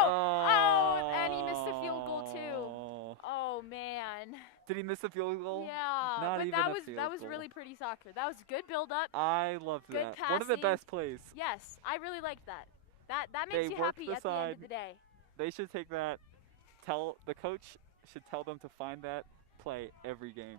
Oh, and he missed the field goal too. Oh. Oh man. Did he miss the field goal? Yeah, Not but even that a was field goal. really pretty soccer. That was good build up. I loved Good that. One of the passing. best plays. Yes, I really liked that. That They makes you worked happy the at the end side. of the day. They should take that. The coach should tell them to find that play every game,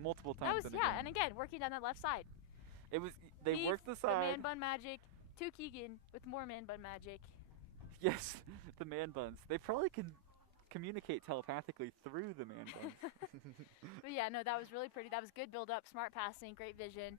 multiple That times was in a game. and again working down that left side. It was they Heath, worked the The side. man bun magic to Keegan with more man bun magic. Yes, the man buns. They probably can communicate telepathically through the man buns. But yeah, no, that was really pretty. That was good build up, smart passing, great vision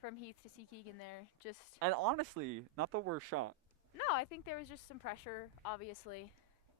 from Heath to see Keegan there. Just And honestly, not the worst shot. no, I think there was just some pressure, obviously,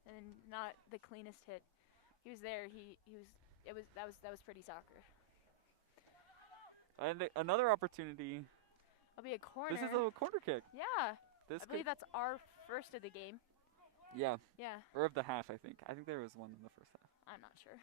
and not the cleanest hit. He was there. That was pretty soccer. And another opportunity. It'll be a corner. This is a corner kick. Yeah, This I believe that's our first of the game. yeah, Yeah, or of the half, I think. I think there was one in the first half. I'm not sure.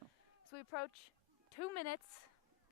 Oh. So we approach 2 minutes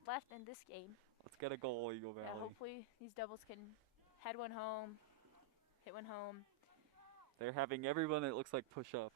left in this game. Let's get a goal, Eagle Valley. Yeah, hopefully these Devils can head one home, hit one home. They're having everyone, it looks like, push up.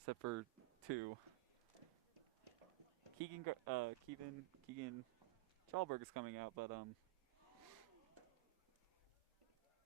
Except for 2. Keegan Chalberg is coming out, but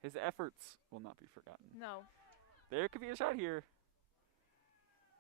his efforts will not be forgotten. No, There could be a shot here.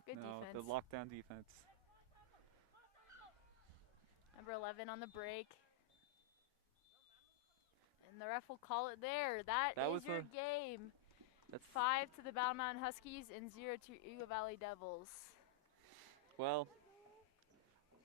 good no, defense. the lockdown defense. Number 11 on the break. And the ref will call it there. That was is your a- game. That's 5 to the Battle Mountain Huskies and 0 to Eagle Valley Devils. well.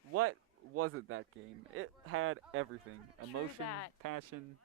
What wasn't that game? It had everything: True emotion, that. passion,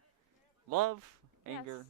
love, Yes. anger,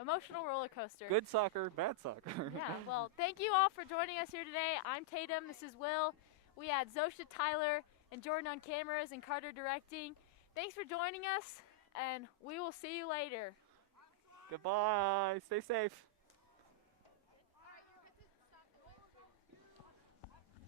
Emotional roller coaster. good soccer, bad soccer. Yeah, well, thank you all for joining us here today. I'm Tatum, this is Will. We had Zosha, Tyler, and Jordan on cameras and Carter directing. Thanks for joining us, and we will see you later. Goodbye. Stay safe.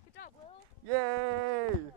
Good job, Will. Yay!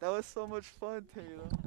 That was so much fun, Tatum.